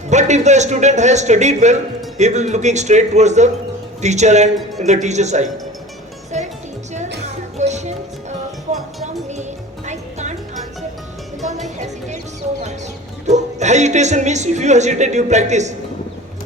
But if the student has studied well, he will be looking straight towards the teacher and in the teacher's eye. Sir, if teacher questions from me, I can't answer because I hesitate so much. So hesitation means if you hesitate, you practice.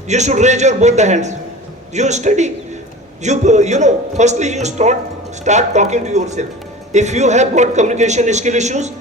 You should raise your both the hands. You study. Firstly you start talking to yourself. If you have got communication skill issues,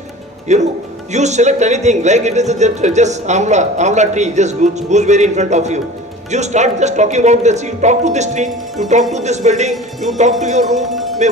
you select anything like it is just amla tree, just gooseberry in front of you. You start just talking about this. You talk to this tree, you talk to this building, you talk to your room,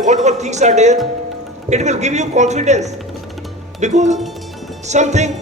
whatever things are there. It will give you confidence because something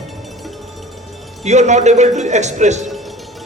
you are not able to express.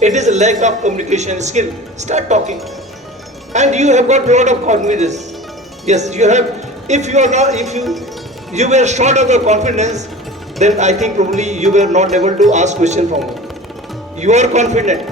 It is a lack of communication skill. Start talking, and you have got a lot of confidence. Yes, you have. If you were short of the confidence, then I think probably you were not able to ask question from me. You are confident.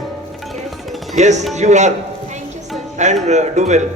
Yes, sir. Yes, you are, Thank you, sir. and do well.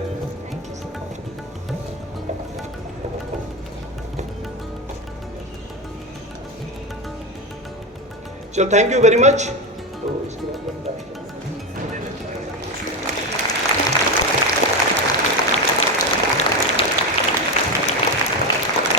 Thank you, sir. So thank you very much.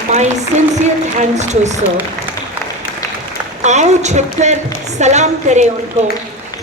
My sincere thanks to sir. आओ झुककर सलाम करें उनको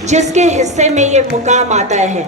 जिसके हिस्से में ये मुकाम आता है.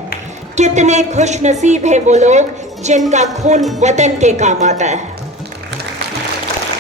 कितने खुश नसीब है वो लोग जिनका खून वतन के काम आता है.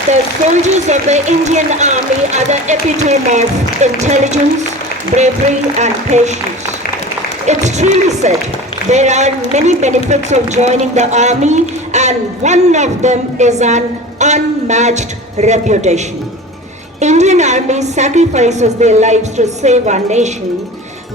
The soldiers of the Indian Army are the epitome of intelligence, bravery and patience. It's truly said there are many benefits of joining the army and one of them is an unmatched reputation. Indian Army sacrifices their lives to save our nation,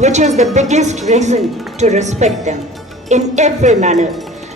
which is the biggest reason to respect them in every manner.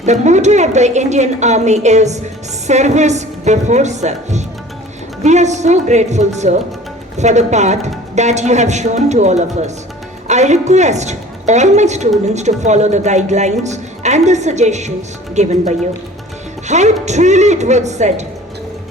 The motto of the Indian Army is service before self. We are so grateful, sir, for the path that you have shown to all of us. I request all my students to follow the guidelines and the suggestions given by you. How truly it was said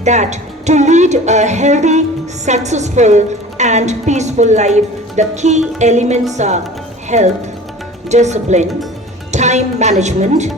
that to lead a healthy, successful and peaceful life, the key elements are health, discipline, time management,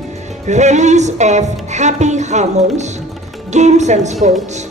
release of happy hormones, games and sports,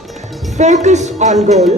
focus on goal,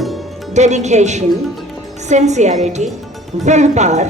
dedication, sincerity, willpower,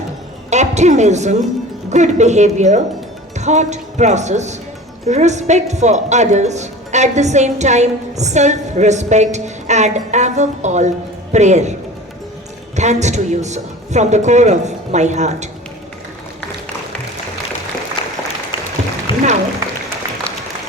optimism, good behavior, thought process, respect for others, at the same time self-respect and above all prayer. Thanks to you, sir, from the core of my heart. Now,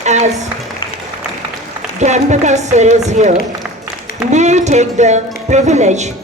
as Gyanpaka sir is here, may I take the privilege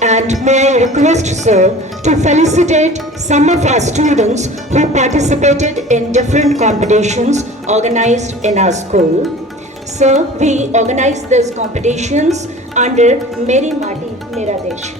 and may I request sir to felicitate some of our students who participated in different competitions organized in our school. Sir, we organized these competitions under Meri Mati Mera Desh.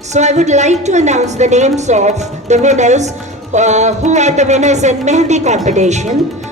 So I would like to announce the names of the winners who are the winners in Mehndi competition.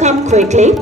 Come quickly.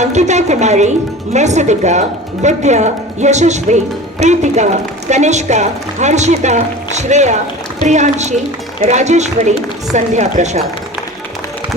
Ankita Kumari, Mosadika, Vidya, Yashashvi, Pritika, Kanishka, Harshita, Shreya, Priyanshi, Rajeshwari, Sandhya Prasad.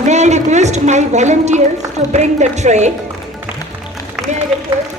May I request my volunteers to bring the tray. May I request?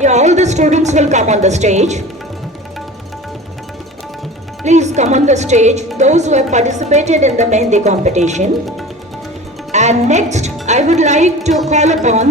Yeah, all the students will come on the stage. please come on the stage, those who have participated in the Mehndi competition. And next, I would like to call upon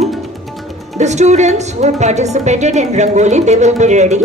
the students who participated in Rangoli. They will be ready.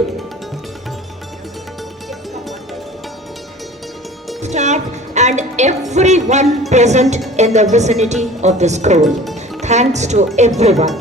Staff and everyone present in the vicinity of the school. Thanks to everyone.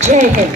Jai Hind.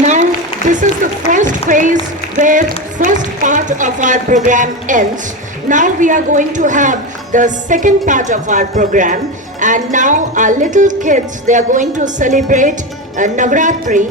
Now, this is the first phase where first part of our program ends. Now we are going to have the second part of our program, and now our little kids, they are going to celebrate Navratri.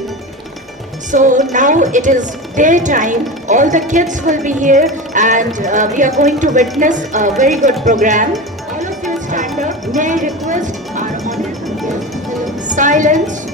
So now it is daytime, all the kids will be here, and we are going to witness a very good program. All of you stand up. May I request our honorable guests, silence,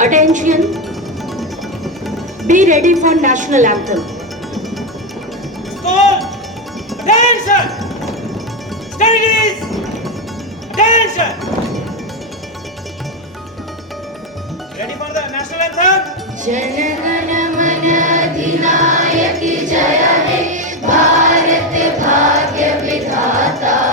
attention, be ready for national anthem. School, attention! Studies, attention! Ready for the national anthem? Jana